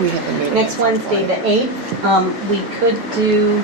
We have a meeting. Next at some Wednesday, point. the 8th, we could do,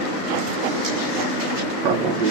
Probably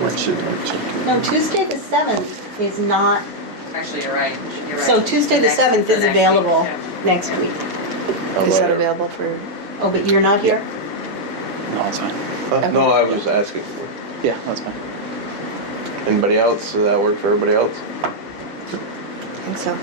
Wednesday night. no, Tuesday the 7th is not, Actually, you're right. You're right. so Tuesday the Next- 7th is next week, available yeah. next week. How Is that about it? available for? Oh, but you're not here? No, that's fine. No, I was asking. Yeah, that's fine. Anybody else? Does that work for everybody else? I think so.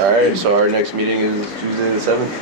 All right, so our next meeting is Tuesday the 7th.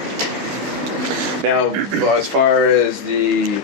Now, as far as the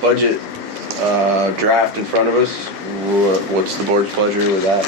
budget draft in front of us, what's the board's pleasure with that?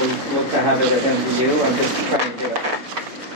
We look to have it at MVU, I'm just trying to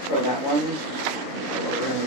for that one. What we're gonna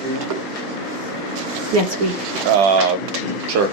do. Next week. Sure.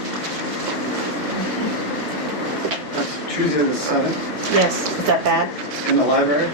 That's Tuesday the 7th Yes, is that bad? in the library?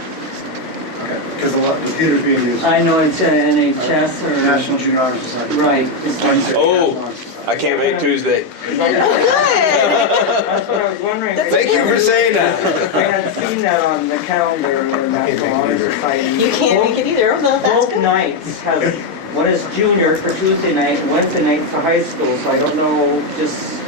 Okay, because the computer's being used. I know it's NHS or. National Junior Honor Society. Right. It's Wednesday. Oh. I can't make Tuesday. That's what I was wondering. Thank you for saying that. I had seen that on the calendar of the National Honor Society. You can't make it either, oh no, that's Both good. nights has, one is junior for Tuesday night, and Wednesday night for high school, so I don't know just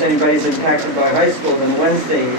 anybody's impacted by high school then Wednesday.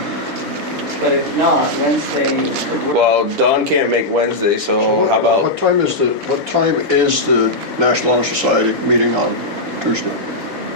But if not, Wednesday could work. Well, Dawn can't make Wednesday, so how about, What time is the National Honor Society meeting on Tuesday?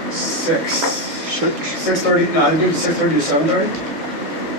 6:30, no, I think it's 6:30 to 7:30?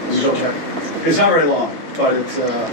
Let's go check. It's not very long, but it's, yeah,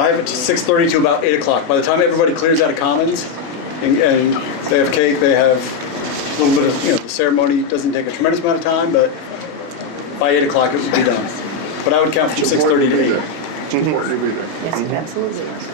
I have it to 6:30 to about 8 o'clock. By the time everybody clears out of Commons and they have cake, they have a little bit of, the ceremony doesn't take a tremendous amount of time, but by 8 o'clock it would be done. But I would count from 6:30 to 8. It's important to be there. Yes, it absolutely is.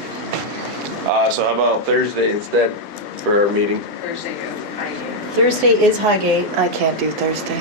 so how about Thursday instead for our meeting? Thursday, Highgate. Thursday is Highgate. I can't do Thursday.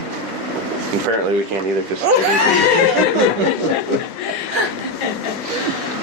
Apparently we can't either because.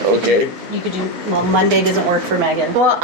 Okay. You could do, well, Monday doesn't work for Megan. Well,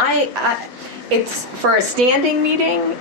it's for a standing meeting,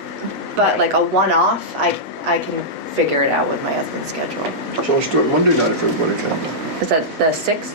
but like a one-off, I can figure it out with my husband's schedule. So let's do it Monday night if everybody can. Is that the 6th?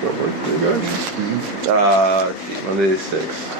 That work for you guys? Monday the 6th.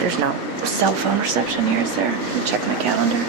There's no cell phone reception here, is there? Let me check my calendar.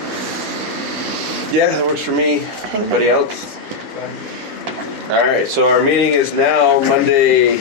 Yeah, that works for me. Anybody else? All right, so our meeting is now Monday,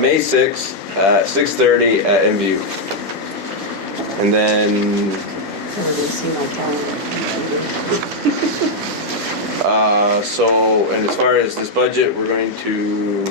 May 6th at 6:30 at MVU. And then, Everybody see my calendar. and as far as this budget, we're going to,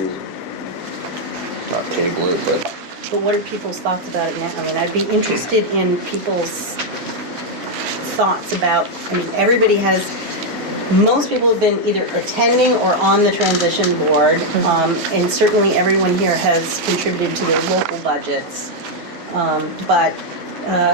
not table it, but But what are people's thoughts about it now? I mean, I'd be interested in people's thoughts about, I mean, everybody has, most people have been either attending or on the transition board, and certainly everyone here has contributed to their local budgets. But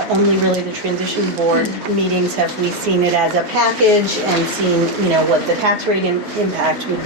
only really the transition board meetings have we seen it as a package and seen, you know, what the tax rate impact would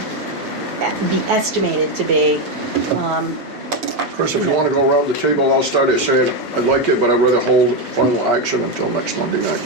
be estimated to be. Chris, if you want to go around the table, I'll start it saying, I like it, but I'd rather hold final action until next Monday night.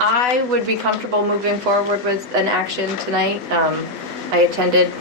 I would be comfortable moving forward with an action tonight. I attended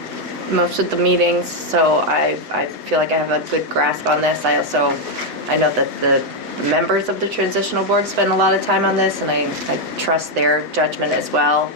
most of the meetings, so I feel like I have a good grasp on this. I know that the members of the transitional board spend a lot of time on this, and I trust their judgment as well.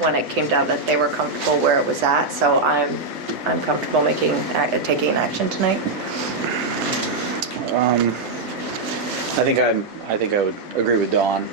When it came down that they were comfortable where it was at, so I'm comfortable taking action tonight. I think I would agree with Dawn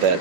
that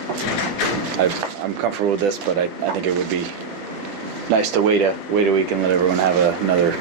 I'm comfortable with this, but I think it would be nice to wait a week and let everyone have another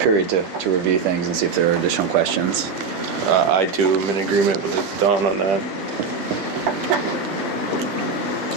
period to review things and see if there are additional questions. I too am in agreement with Dawn on that.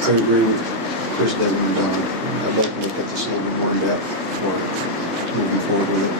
I agree with Chris, David, and Don. I'd like to look at this a little bit more in depth before moving forward with it.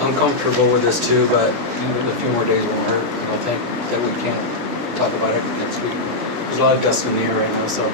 I'm comfortable with this too, but a few more days won't hurt. I don't think that we can't talk about it next week. There's a lot of dust in the air right now, so.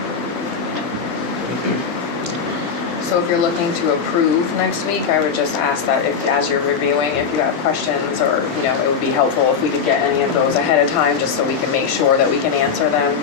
So if you're looking to approve next week, I would just ask that if, as you're reviewing, if you have questions or, you know, it would be helpful if we could get any of those ahead of time just so we can make sure that we can answer them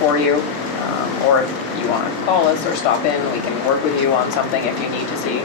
for you. Or if you want to call us or stop in, we can work with you on something if you need to see.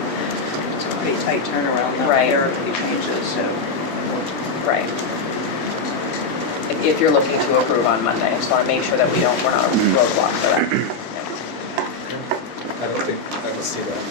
It's going to be a tight turnaround now. Right. There are a few changes, so. Right. If you're looking to approve on Monday, I just want to make sure that we're not a roadblock for that. I don't see that.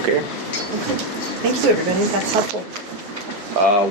Okay. Thank you, everybody, that's helpful.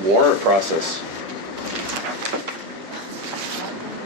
Warrant process.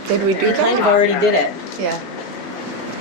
Did we do We kind of already did it. Yeah.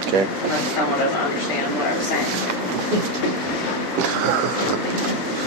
Okay. Unless someone doesn't understand what I was saying.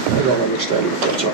I don't understand it, that's all.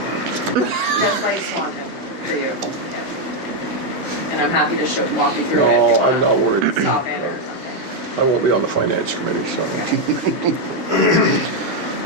That's why I just wanted for you. Yeah. And I'm happy to walk you through it. No, if you I'm want not worried. to Stop in or something. I won't be on the finance committee, so.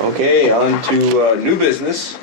Okay, on to new business,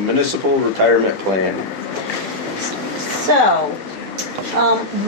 municipal retirement plan. So,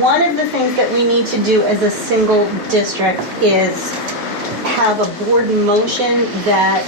one of the things that we need to do as a single district is have a board motion that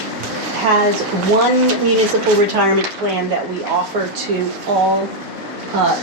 has one municipal retirement plan that we offer to all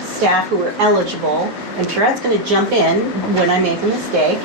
staff who are eligible. I'm sure that's going to jump in when I make a mistake,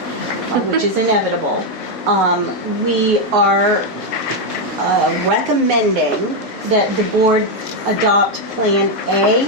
which is inevitable. We are recommending that the board adopt Plan A,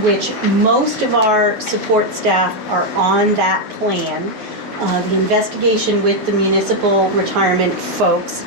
which most of our support staff are on that plan. The investigation with the municipal retirement folks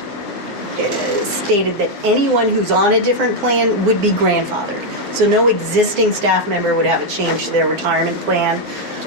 stated that anyone who's on a different plan would be grandfathered. So no existing staff member would have a change to their retirement plan.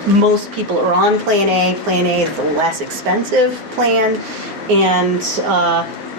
Most people are on Plan A. Plan A is the less expensive plan, and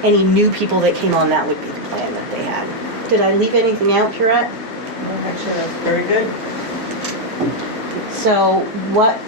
any new people that came on that would be the plan that they had. Did I leave anything out, Purette? Well, actually, that's very good. So what,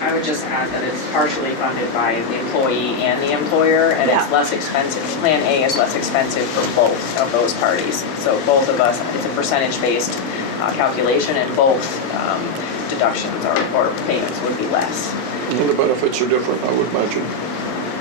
I would just add that it's partially funded by the employee and the employer, and it's less expensive. Plan A is less expensive for both of those parties. So both of us, it's a percentage-based calculation, and both deductions or payments would be less. And the benefits are different, I would imagine.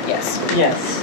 Yes. Yes.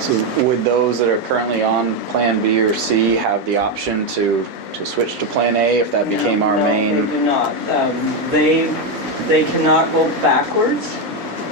So would those that are currently on Plan B or C have the option to switch to Plan A if that became our No, main? they do not. They cannot go backwards,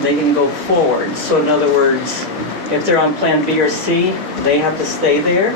they can go forward. So in other words, if they're on Plan B or C, they have to stay there.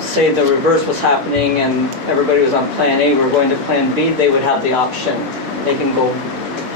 Say the reverse was happening and everybody was on Plan A, we're going to Plan B, they would have the option. They can go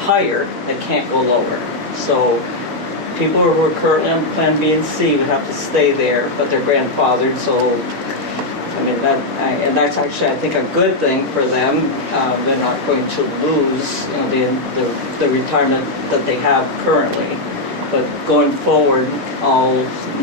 higher, they can't go lower. So people who are currently on Plan B and C would have to stay there, but they're grandfathered, so, I mean, and that's actually, I think, a good thing for them. They're not going to lose, you know, the retirement that they have currently. But going forward, all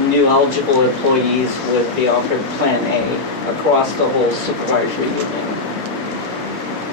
new eligible employees would be offered Plan A across the whole supervisory union.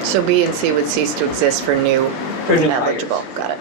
So B and C would cease to exist for new For new eligible. hires. Got it.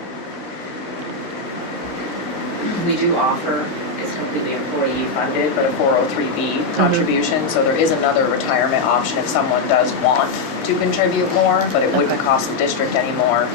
We do offer, it's completely employee funded, but a 403B contribution, so there is another retirement option if someone does want to contribute more, but it wouldn't cost the district any more,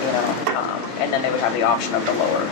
you know, and then they would have the option of the lower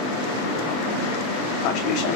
contribution.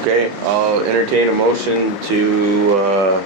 Okay, I'll entertain a motion to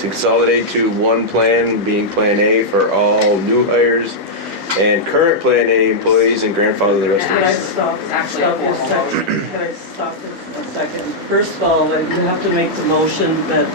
consolidate to one plan, being Plan A for all new hires and current Plan A employees and grandfather the rest of Can I us. stop? It's actually stop a you formal second? motion. Can I stop for a second? First of all, you have to make the motion that,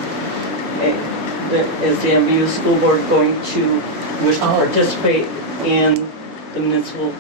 is the MBU school board going to wish to participate in the municipal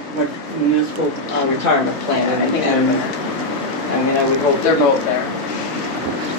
retirement plan? I think And, I mean, I would hope. they're both there.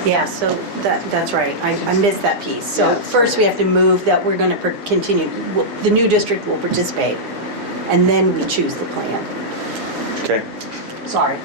Yeah, so that's right. I missed that piece. So Yeah. first we have to move that we're going to continue, the new district will participate, and then we choose the plan. Okay, Sorry.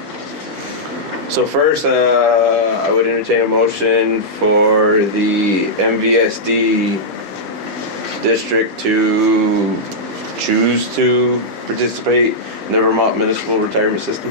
so first, I would entertain a motion for the MVSD district to choose to participate in the Vermont Municipal Retirement System.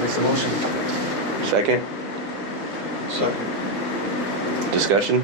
Makes a motion. Second, Second. discussion.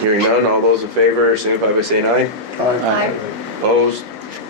Hearing none, all those in favor signify by saying aye. Aye. Opposed?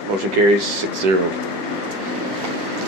Motion carries 6-0.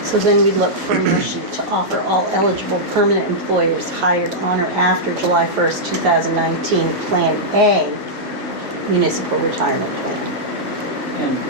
So then we look for a motion to offer all eligible permanent employers hired on or after July 1st, 2019, Plan A, municipal retirement plan.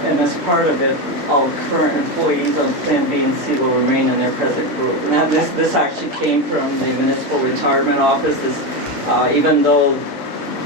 And as part of it, all current employees on Plan B and C will remain in their present group. Now, this actually came from the municipal retirement office. Even though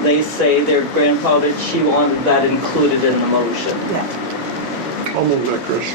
they say they're grandfathered, she wanted that included in the motion. Yeah. I'll move that, Chris.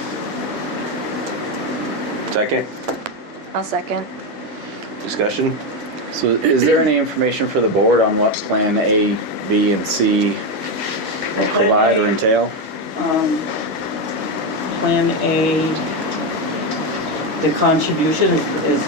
Second, I'll second. discussion. So is there any information for the board on what Plan A, B, and C provide or entail? Plan A, the contribution, is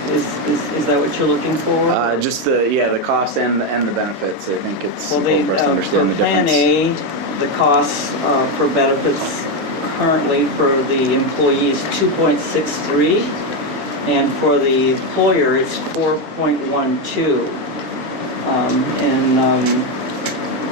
that what you're looking for? Just the cost and the benefits. I think it's Well, simple for us to understand the for Plan difference. A, the costs for benefits currently for the employee is 2.63, and for the employer, it's 4.12.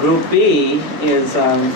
Group B is,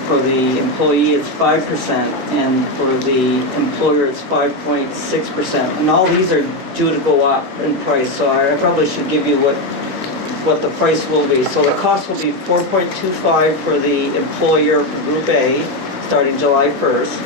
for the employee, it's 5%, and for the employer, it's 5.6%. And all these are due to go up in price, so I probably should give you what the price will be. So the cost will be 4.25 for the employer for Group A, starting July 1st.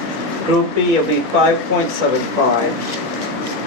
Group B will be 5.75.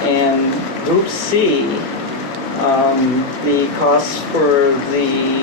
And Group C, the cost for the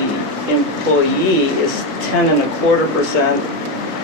employee is 10.25%,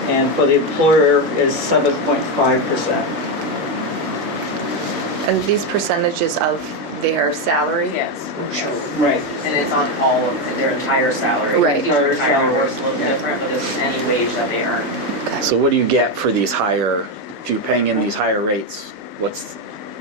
and for the employer is 7.5%. And these percentages of their salary? Yes. Right. And it's on all of their entire salary. Right. Each Entire retirement salary. works a little different, but this is any wage that they earn. So what do you get for these higher, if you're paying in these higher rates, what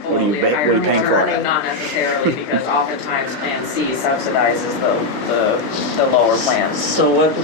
are you paying for? Not necessarily, because oftentimes Plan C subsidizes the lower plans. So what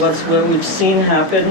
we've seen happen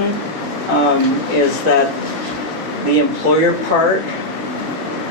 is that the employer part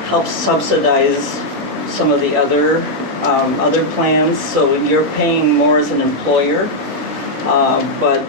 helps subsidize some of the other plans. So you're paying more as an employer, but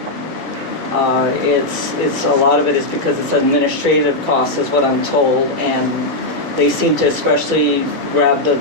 It's a lot of it is because it's administrative costs, is what I'm told, and they seem to especially grab the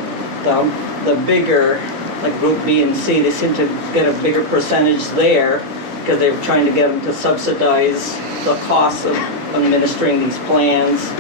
bigger, like Group B and C. They seem to get a bigger percentage there because they're trying to get them to subsidize the costs of administering these plans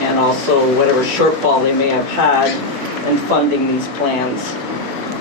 and also whatever shortfall they may have had in funding these plans.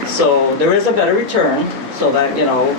So there is a better return, so that, you know,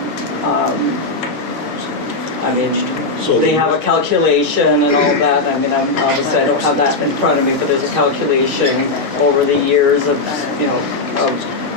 I mean, So they have a calculation and all that. I mean, obviously I don't have that in front of me, but there's a calculation over the years of, you know,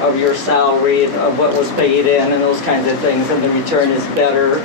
of your salary, of what was paid in and those kinds of things, and the return is better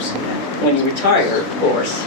when you retire, of course.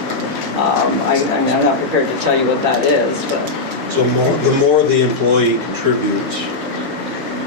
I mean, I'm not prepared to tell you what that is, but. So the more the employee contributes,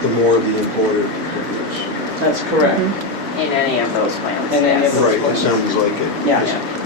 the more the employer contributes. That's correct. In any of those plans, In any of yes. those Right, it plans. sounds like it. Yeah,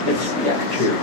it's, yeah. Here.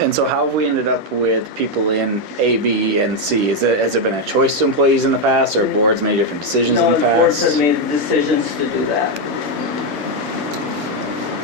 And so how have we ended up with people in A, B, and C? Has it been a choice to employees in the past, or boards made different decisions in No, the the past? boards have made decisions to do that.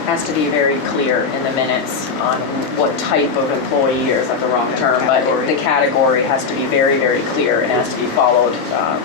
Has to be very clear in the minutes on what type of employee, or is that the wrong term, but the category has to be very, very clear and has to be followed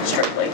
strictly.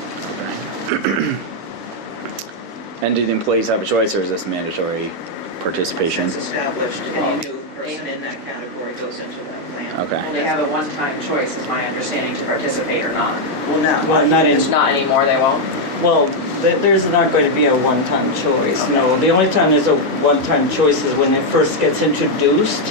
And do the employees have a choice, or is this mandatory participation? It's established, any new person in that category goes into that plan. Well, Okay. they have a one-time choice, is my understanding, to participate or not. Well, now, Well, not in, Not anymore, they won't? well, there's not going to be a one-time choice, no. The only time there's a one-time choice is when it first gets introduced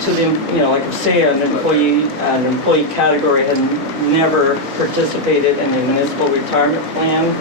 to the, you know, like say an employee category had never participated in the municipal retirement plan.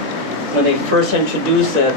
When they first introduce it,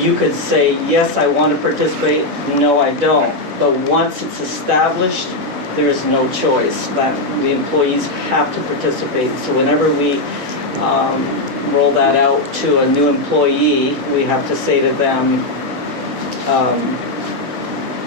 you could say, yes, I want to participate, no, I don't. But once it's established, there is no choice, that the employees have to participate. So whenever we roll that out to a new employee, we have to say to them,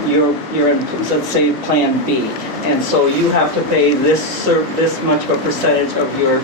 you're in, let's say, Plan B, and so you have to pay this much of a percentage of your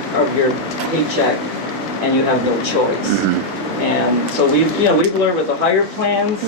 paycheck, and you have no choice. Mm-hmm. And so we've learned with the higher plans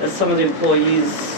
that some of the employees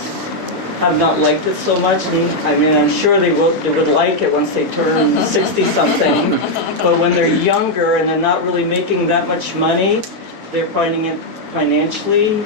have not liked it so much. And I mean, I'm sure they would like it once they turn 60-something, but when they're younger and they're not really making that much money, they're finding it financially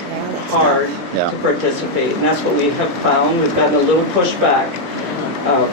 hard Yeah. to participate. And that's what we have found. We've gotten a little pushback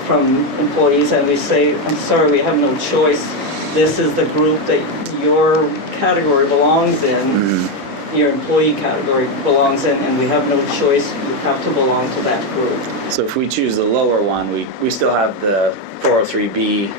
from employees, and we say, I'm sorry, we have no choice. This is the group that your category belongs in. Mm-hmm. Your employee category belongs in, and we have no choice. You have to belong to that group. So if we choose the lower one, we still have the 403B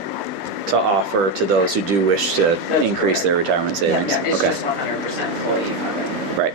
to offer to those who do wish to That's increase correct. their retirement savings. Yeah, it's Okay. just 100% employee funded. Right.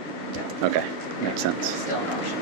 Okay. Makes sense. Still an option.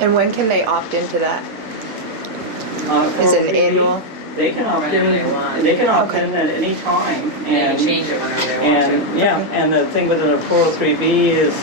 And when can they opt into that? Is it an 403B, annual? They can opt Whenever in. they want. They can opt in at any time. And they can change it whenever they want to. And, yeah, and the thing with the 403B is,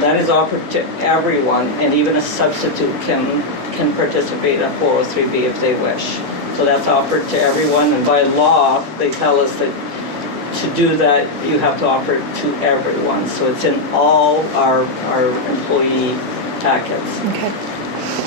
that is offered to everyone, and even a substitute can participate in 403B if they wish. So that's offered to everyone, and by law, they tell us that to do that, you have to offer it to everyone. So it's in all our employee packets. Okay.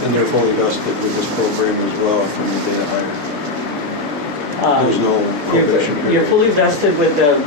And they're fully vested with this program as well from the data hire. There's no probation period. You're fully vested with the,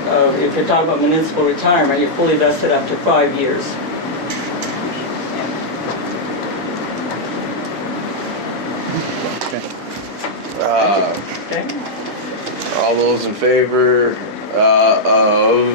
if you're talking about municipal retirement, you're fully vested after 5 years. Okay? All those in favor of,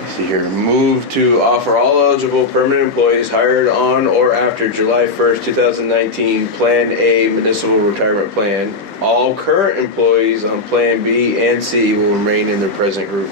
let's see here, move to offer all eligible permanent employees hired on or after July 1st, 2019, Plan A municipal retirement plan. All current employees on Plan B and C will remain in their present group.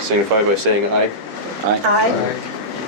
Signify by saying aye. Aye. Aye.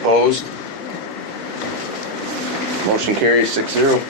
Opposed? Motion carries 6-0.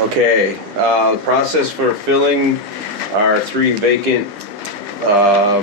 Okay, the process for filling our 3 vacant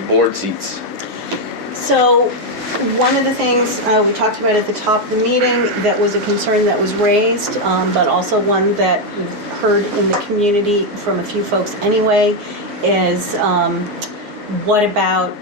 board seats. So, one of the things we talked about at the top of the meeting that was a concern that was raised, but also one that we've heard in the community from a few folks anyway, is what about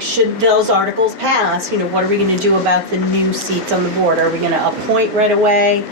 should those articles pass, what are we gonna do about the new seats on the board? Are we gonna appoint right away?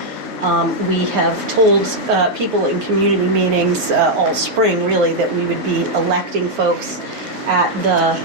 We have told people in community meetings all spring, really, that we would be electing folks at the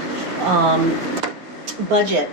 budget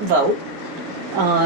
vote.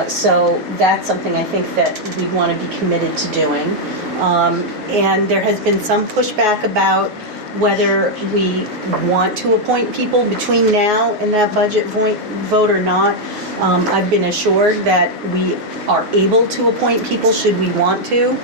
So that's something I think that we want to be committed to doing. And there has been some pushback about whether we want to appoint people between now and that budget vote or not. I've been assured that we are able to appoint people should we want to,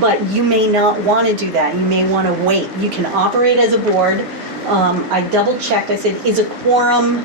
but you may not want to do that. You may want to wait. You can operate as a board. I double checked. I said, is a quorum,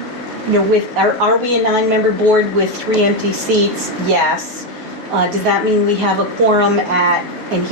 are we a 9-member board with 3 empty seats? Yes. Does that mean we have a quorum at, and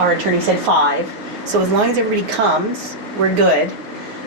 our attorney said 5. So as long as everybody comes, we're good.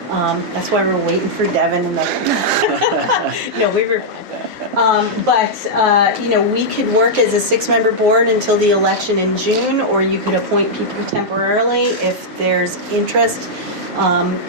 That's why we're waiting for Devin and the, no, we were, we could work as a 6-member board until the election in June, or you could appoint people temporarily if there's interest.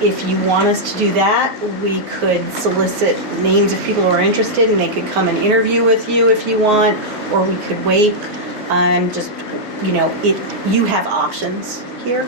If you want us to do that, we could solicit names of people who are interested and they could come and interview with you if you want, or we could wait. You have options here.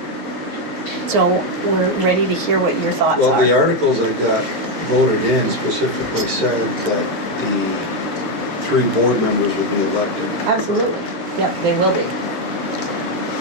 So we're ready to hear what your thoughts are. Well, the articles that got voted in specifically said that the 3 board members would be elected. Absolutely. Yep, they will be.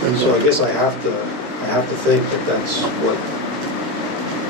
And so I guess I have to think that that's what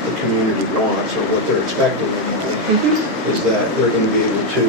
the community wants, or what they're expecting anyway, is that they're going to be able to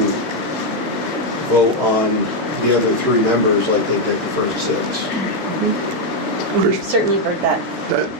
vote on the other 3 members like they did the first 6. We've certainly heard that.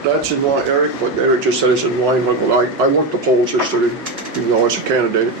That's in line, Eric, what Eric just said is in line with what I worked the polls yesterday, even though I was a candidate.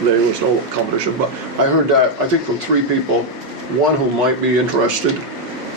There was no competition, but I heard that, I think from 3 people, 1 who might be interested,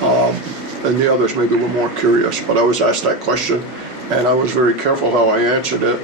and the others maybe were more curious, but I was asked that question, and I was very careful how I answered it,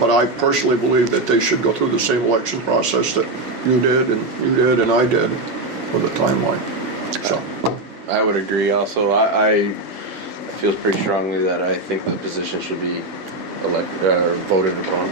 but I personally believe that they should go through the same election process that you did, and I did, with a timeline, so. I would agree also. I feel pretty strongly that I think the position should be voted upon,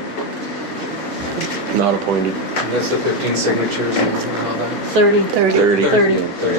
not appointed. That's the 15 signatures and how that. 30. 30.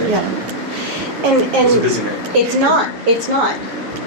Yeah. It's a busy night. It's not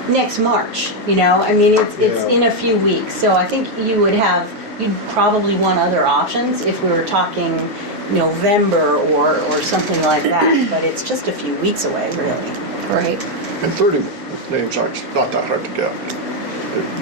next March, it's Yeah. in a few weeks. So I think you'd probably want other options if we were talking November or something like that, but it's just a few weeks away, really. Right. And 30 names aren't not that hard to get.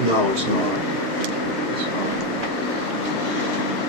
No, it's not.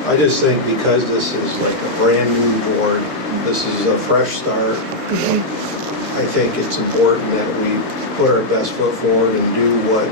I just think because this is like a brand new board, this is a fresh start. I think it's important that we put our best foot forward and do what.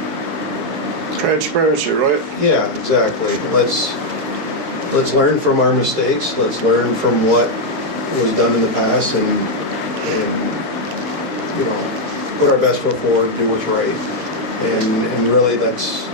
Transparency, right? Yeah, exactly. Let's learn from our mistakes. Let's learn from what was done in the past, and put our best foot forward, do what's right, and really that's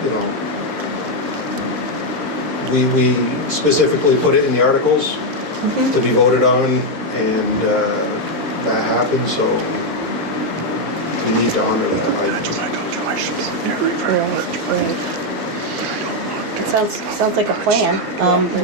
we specifically put it in the articles to be voted on, and that happened, so we need to honor that. That's what I told you, I support Eric very much. Right. It sounds like a plan.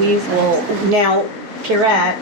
We will, now, Pierrette,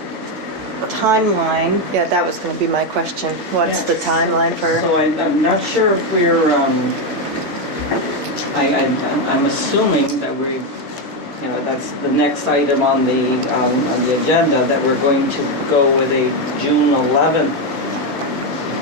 timeline. Yeah, that was gonna be my question. What's the timeline for? So I'm not sure if we're, I'm assuming that that's the next item on the agenda, that we're going to go with a June 11th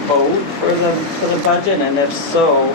vote for the budget, and if so,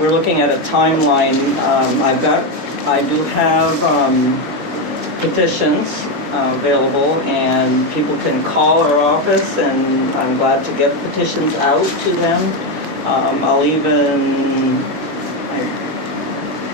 we're looking at a timeline. I do have petitions available, and people can call our office, and I'm glad to get petitions out to them.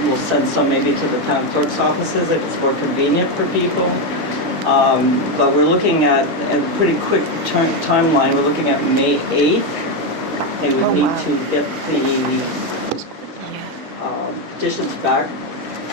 We'll send some maybe to the town clerk's offices if it's more convenient for people. But we're looking at a pretty quick timeline. We're looking at May 8th. They would need to get the petitions back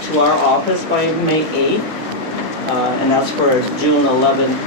to our office by May 8th. And that's for a June 11th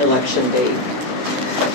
election date.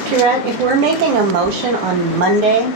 Pierrette, if we're making a motion on Monday,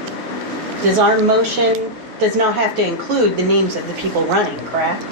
does our motion does not have to include the names of the people running, correct?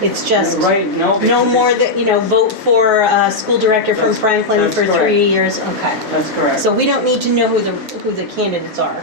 It's just Right, no. no because more that, vote for a school director from That's- Franklin that's for correct. 3 years, okay. That's correct. So we don't need to know who the candidates are.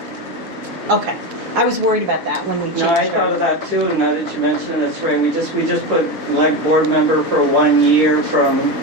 Okay, I was worried about that when we changed No, I thought of that too, and now that you mention it, that's right, we just put like board member for 1 year from,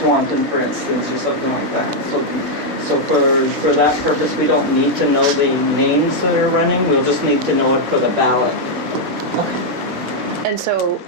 Swanton, for instance, or something like that. So for that purpose, we don't need to know the names that are running, we'll just need to know it for the ballot. And so,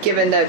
given the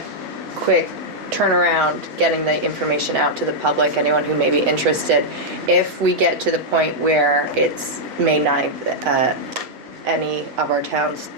quick turnaround, getting the information out to the public, anyone who may be interested, if we get to the point where it's May 9th, any of our towns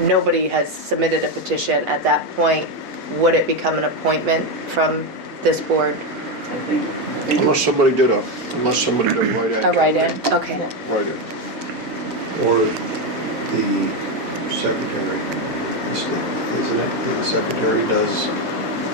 nobody has submitted a petition at that point, would it become an appointment from this board? I think Unless somebody did right at. A write-in? Okay. Right in. Or the secretary, isn't it? The secretary does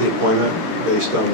the appointment based on,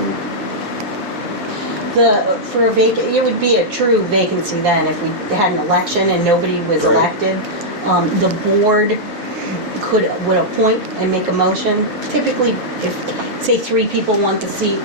For a it would be a true vacancy then if we had an election and nobody was Right. elected. The board would appoint and make a motion. Typically, if, say, 3 people want the seat,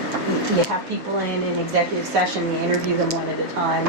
you have people in executive session, you interview them one at a time,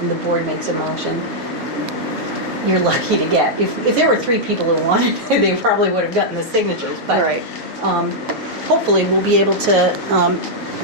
and the board makes a motion. You're lucky to get, if there were 3 people who wanted it, they probably would have gotten the signatures, but Right. hopefully we'll be able to,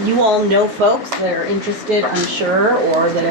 you all know folks that are interested, I'm sure, or that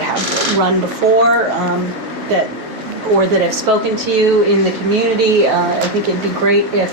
have run before, or that have spoken to you in the community. I think it'd be great if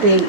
they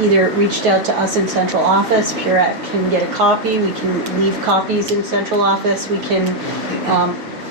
either reached out to us in central office. Pierrette can get a copy. We can leave copies in central office. We can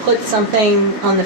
put something on the,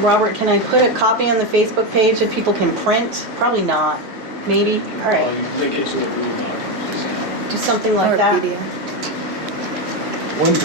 Robert, can I put a copy on the Facebook page that people can print? Probably not. Maybe? All right. Do something like Or that. PDF.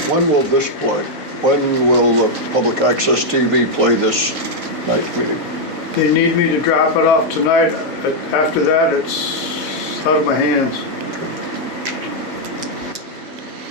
When will this play? When will the public access TV play this night's meeting? They need me to drop it off tonight. After that, it's out of my hands.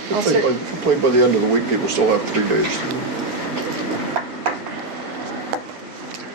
Hopefully by the end of the week, people still have 3 days.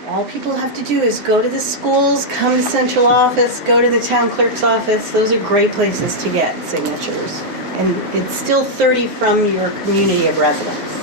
All people have to do is go to the schools, come to central office, go to the town clerk's office. Those are great places to get signatures. And it's still 30 from your community of residents.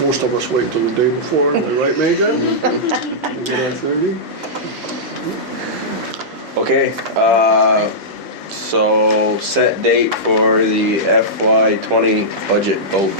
Most of us wait till the day before, am I right, Megan? We get our 30? Okay, so set date for the FY20 budget vote.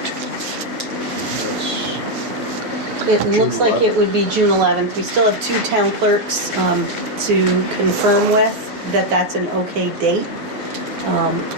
It looks like it would be June 11th. We still have 2 town clerks to confirm with that that's an okay date.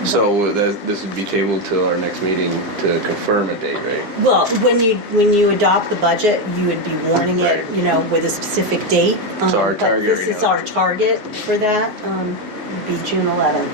So this would be tabled till our next meeting to confirm a date, right? Well, when you adopt the budget, you would be warning it, with a specific date. So our But target this right is now- our target for that, would be June 11th.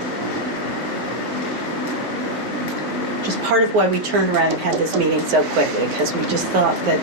Just part of why we turned around and had this meeting so quickly, because we just thought that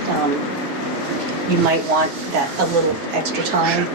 you might want that a little extra time.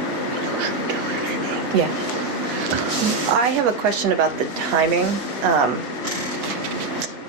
Yeah. I have a question about the timing.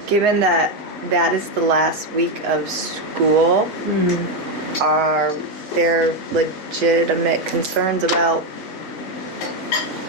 Given that that is the last week of school, are there legitimate concerns about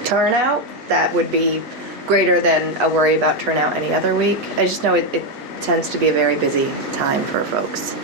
turnout that would be greater than a worry about turnout any other week? I just know it tends to be a very busy time for folks.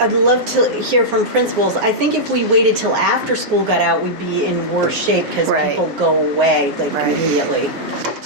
I'd love to hear from principals. I think if we waited till after school got out, we'd be in worse shape because Right. people go away Right. immediately.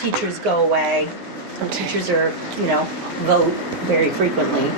Teachers go away. Teachers are, vote very frequently.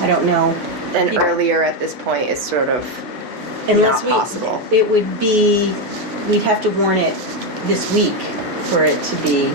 I don't know. And earlier at this point is sort of Unless not possible. It would be, we'd have to warn it this week for it to be,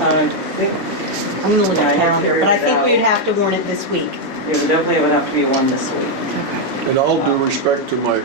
I think, I'm gonna look Yeah, at the I calendar, figured but I it think out. we'd have to warn it this week. yeah, there definitely would have to be one this week. In all due respect to my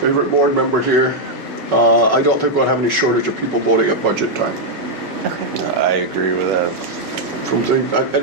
favorite board member here, I don't think we'll have any shortage of people voting at budget time. I agree with that.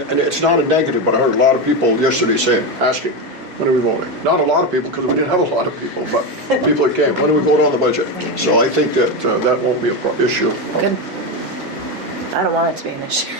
And it's not a negative, but I heard a lot of people yesterday asking, when are we voting? Not a lot of people, because we didn't have a lot of people, but people that came, when do we vote on the budget? So I think that that won't be a issue. Good. I don't want it to be an issue.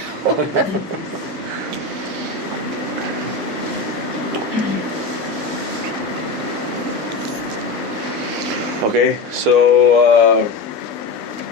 Okay, so,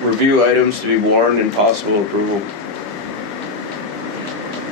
review items to be warned and possible approval.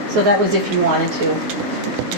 So that was if you wanted to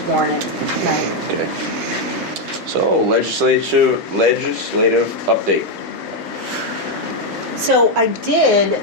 warn it, right? Okay. So, legislative update. So I did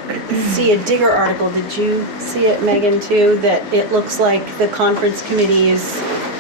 see a Digger article, did you see it, Megan, too? That it looks like the conference committee is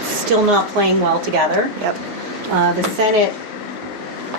still not playing well together. Yep. The Senate,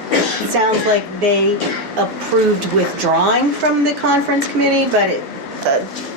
it sounds like they approved withdrawing from the conference committee, but it,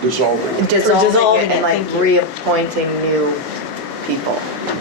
Dissolving. Dissolving it and like thank you. reappointing new people.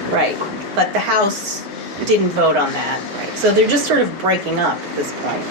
Right, but the House didn't vote on that. Right. So they're just sort of breaking up at this point.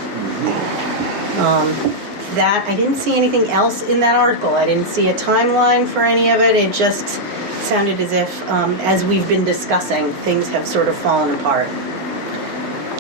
That, I didn't see anything else in that article. I didn't see a timeline for any of it. It just sounded as if, as we've been discussing, things have sort of fallen apart.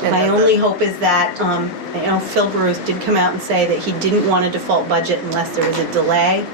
My only hope is that, I know Phil Bruce did come out and say that he didn't want a default budget unless there was a delay.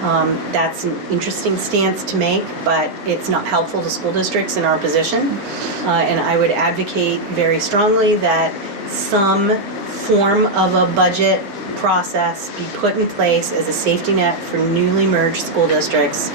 That's an interesting stance to make, but it's not helpful to school districts in our position. And I would advocate very strongly that some form of a budget process be put in place as a safety net for newly merged school districts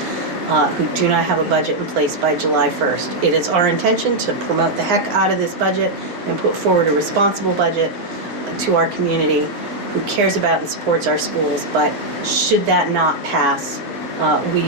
who do not have a budget in place by July 1st. It is our intention to promote the heck out of this budget and put forward a responsible budget to our community who cares about and supports our schools, but should that not pass, we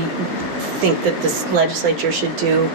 think that this legislature should do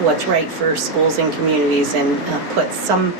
what's right for schools and communities and put some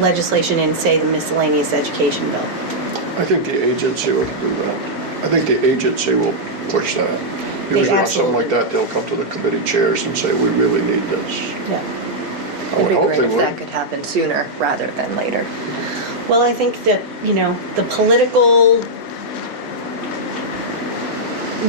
legislation in, say, the miscellaneous education bill. I think the agency would do that. I think the agency will push that. Usually on something like that, they'll come to the committee chairs and say, we really need this. Yeah. I It'd would be hope great they if that would. could happen sooner rather than later. Well, I think that, you know, the political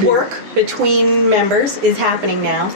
work between members is happening now.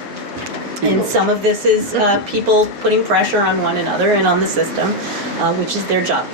And some of this is people putting pressure on one another and on the system, which is their job.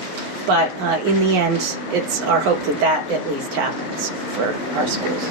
But in the end, it's our hope that that at least happens for our schools.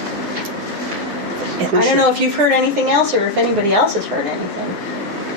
And I don't know if you've heard anything else or if anybody else has heard anything,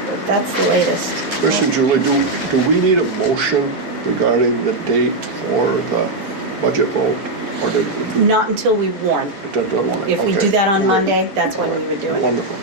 but that's the latest. Chris and Julie, do we need a motion regarding the date for the budget vote? Or did we? Not until we warn. If we do that on Monday, that's when we would do it. Wonderful.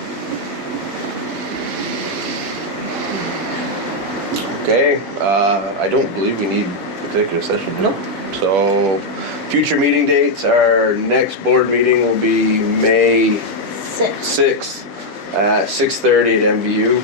Okay, I don't believe we need executive session. Nope. So, future meeting dates, our next board meeting will be May 6th at 6:30 at MVU,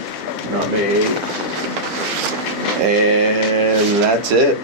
not May 8th. And that's it.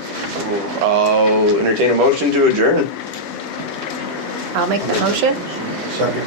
I'll entertain a motion to adjourn. I'll make the motion. Second.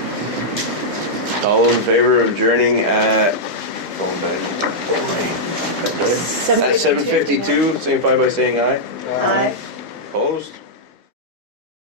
All in favor of adjourning at 7:52, signify by saying aye. Aye. Opposed?